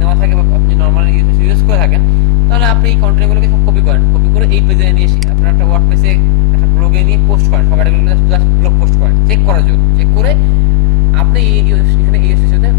নেওয়া থাকে বা আপনি নর্মাল ইউএসএসইও ইউজ করে থাকেন, তাহলে আপনি এই কন্টেন্টগুলোকে সব কপি করেন, কপি করে এই পেজে নিয়ে এসে আপনার একটা ওয়ার্ডপ্রেসে একটা ব্লগে নিয়ে পোস্ট করেন, সব আর্টিকেলগুলো জাস্ট ব্লগ পোস্ট করেন চেক করার জন্য। চেক করে আপনি এখানে ইউএসএসইতে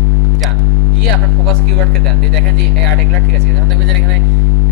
যান, গিয়ে আপনার ফোকাস কিওয়ার্ডকে দেন, দিয়ে দেখেন যে এই আর্টিকেলটা ঠিক আছে, যখন দেখবেন যে এখানে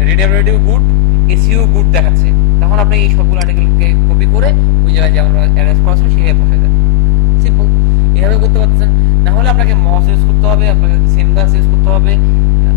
রিডেবিলিটি গুড, এসইও গুড দেখাচ্ছে, তখন আপনি এই সবগুলো আর্টিকেলকে কপি করে ওই জায়গায় যে আমরা অ্যারেঞ্জ করা ছিল সেইভাবে বসে দেন। সিম্পল, এইভাবে করতে পারছেন। না হলে আপনাকে মস ইউজ করতে হবে, আপনাকে সেন্ডাস ইউজ করতে হবে,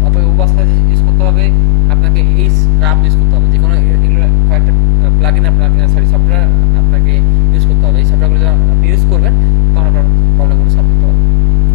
আপনাকে ওবাস্টা ইউজ করতে হবে, আপনাকে এই স্ক্রাপ ইউজ করতে হবে, যে কোনো এগুলো কয়েকটা প্লাগইন আপনাকে সফটওয়্যার আপনাকে ইউজ করতে হবে। এই সফটওয়্যারগুলো যখন আপনি ইউজ করবেন তখন আপনার প্রবলেমগুলো সলভ করতে হবে।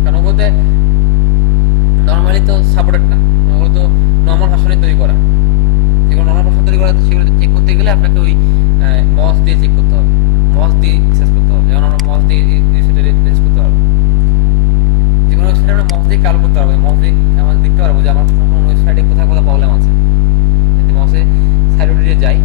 কারণ ওগুলোতে নর্মালি তো সাপোর্টেড না, ওগুলো তো নর্মাল ভার্সনে তৈরি করা। যেগুলো নর্মাল ভার্সন তৈরি করা সেগুলো চেক করতে গেলে আপনাকে ওই মস দিয়ে চেক করতে হবে, মস দিয়ে রিসার্চ করতে হবে। যেমন আমরা মস দিয়ে রিসার্চ করতে পারবো, যে কোনো ওয়েবসাইটে আমরা মস দিয়ে কাল করতে পারবো, মস দিয়ে আমরা দেখতে পারবো যে আমার কোন ওয়েবসাইটে কোথায় কোথায় প্রবলেম আছে। যদি মসে সাইড দিয়ে যাই,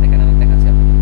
দেখেন আমি দেখাচ্ছি আপনাদের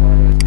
করা রয়েছে।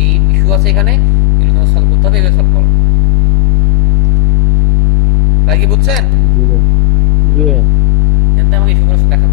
এই ইস্যু আছে এখানে, এগুলো তোমার সলভ করতে হবে, এগুলো সলভ করো। ভাই কি বুঝছেন? জি ভাই। এখান থেকে আমাকে ইস্যুগুলো দেখাতে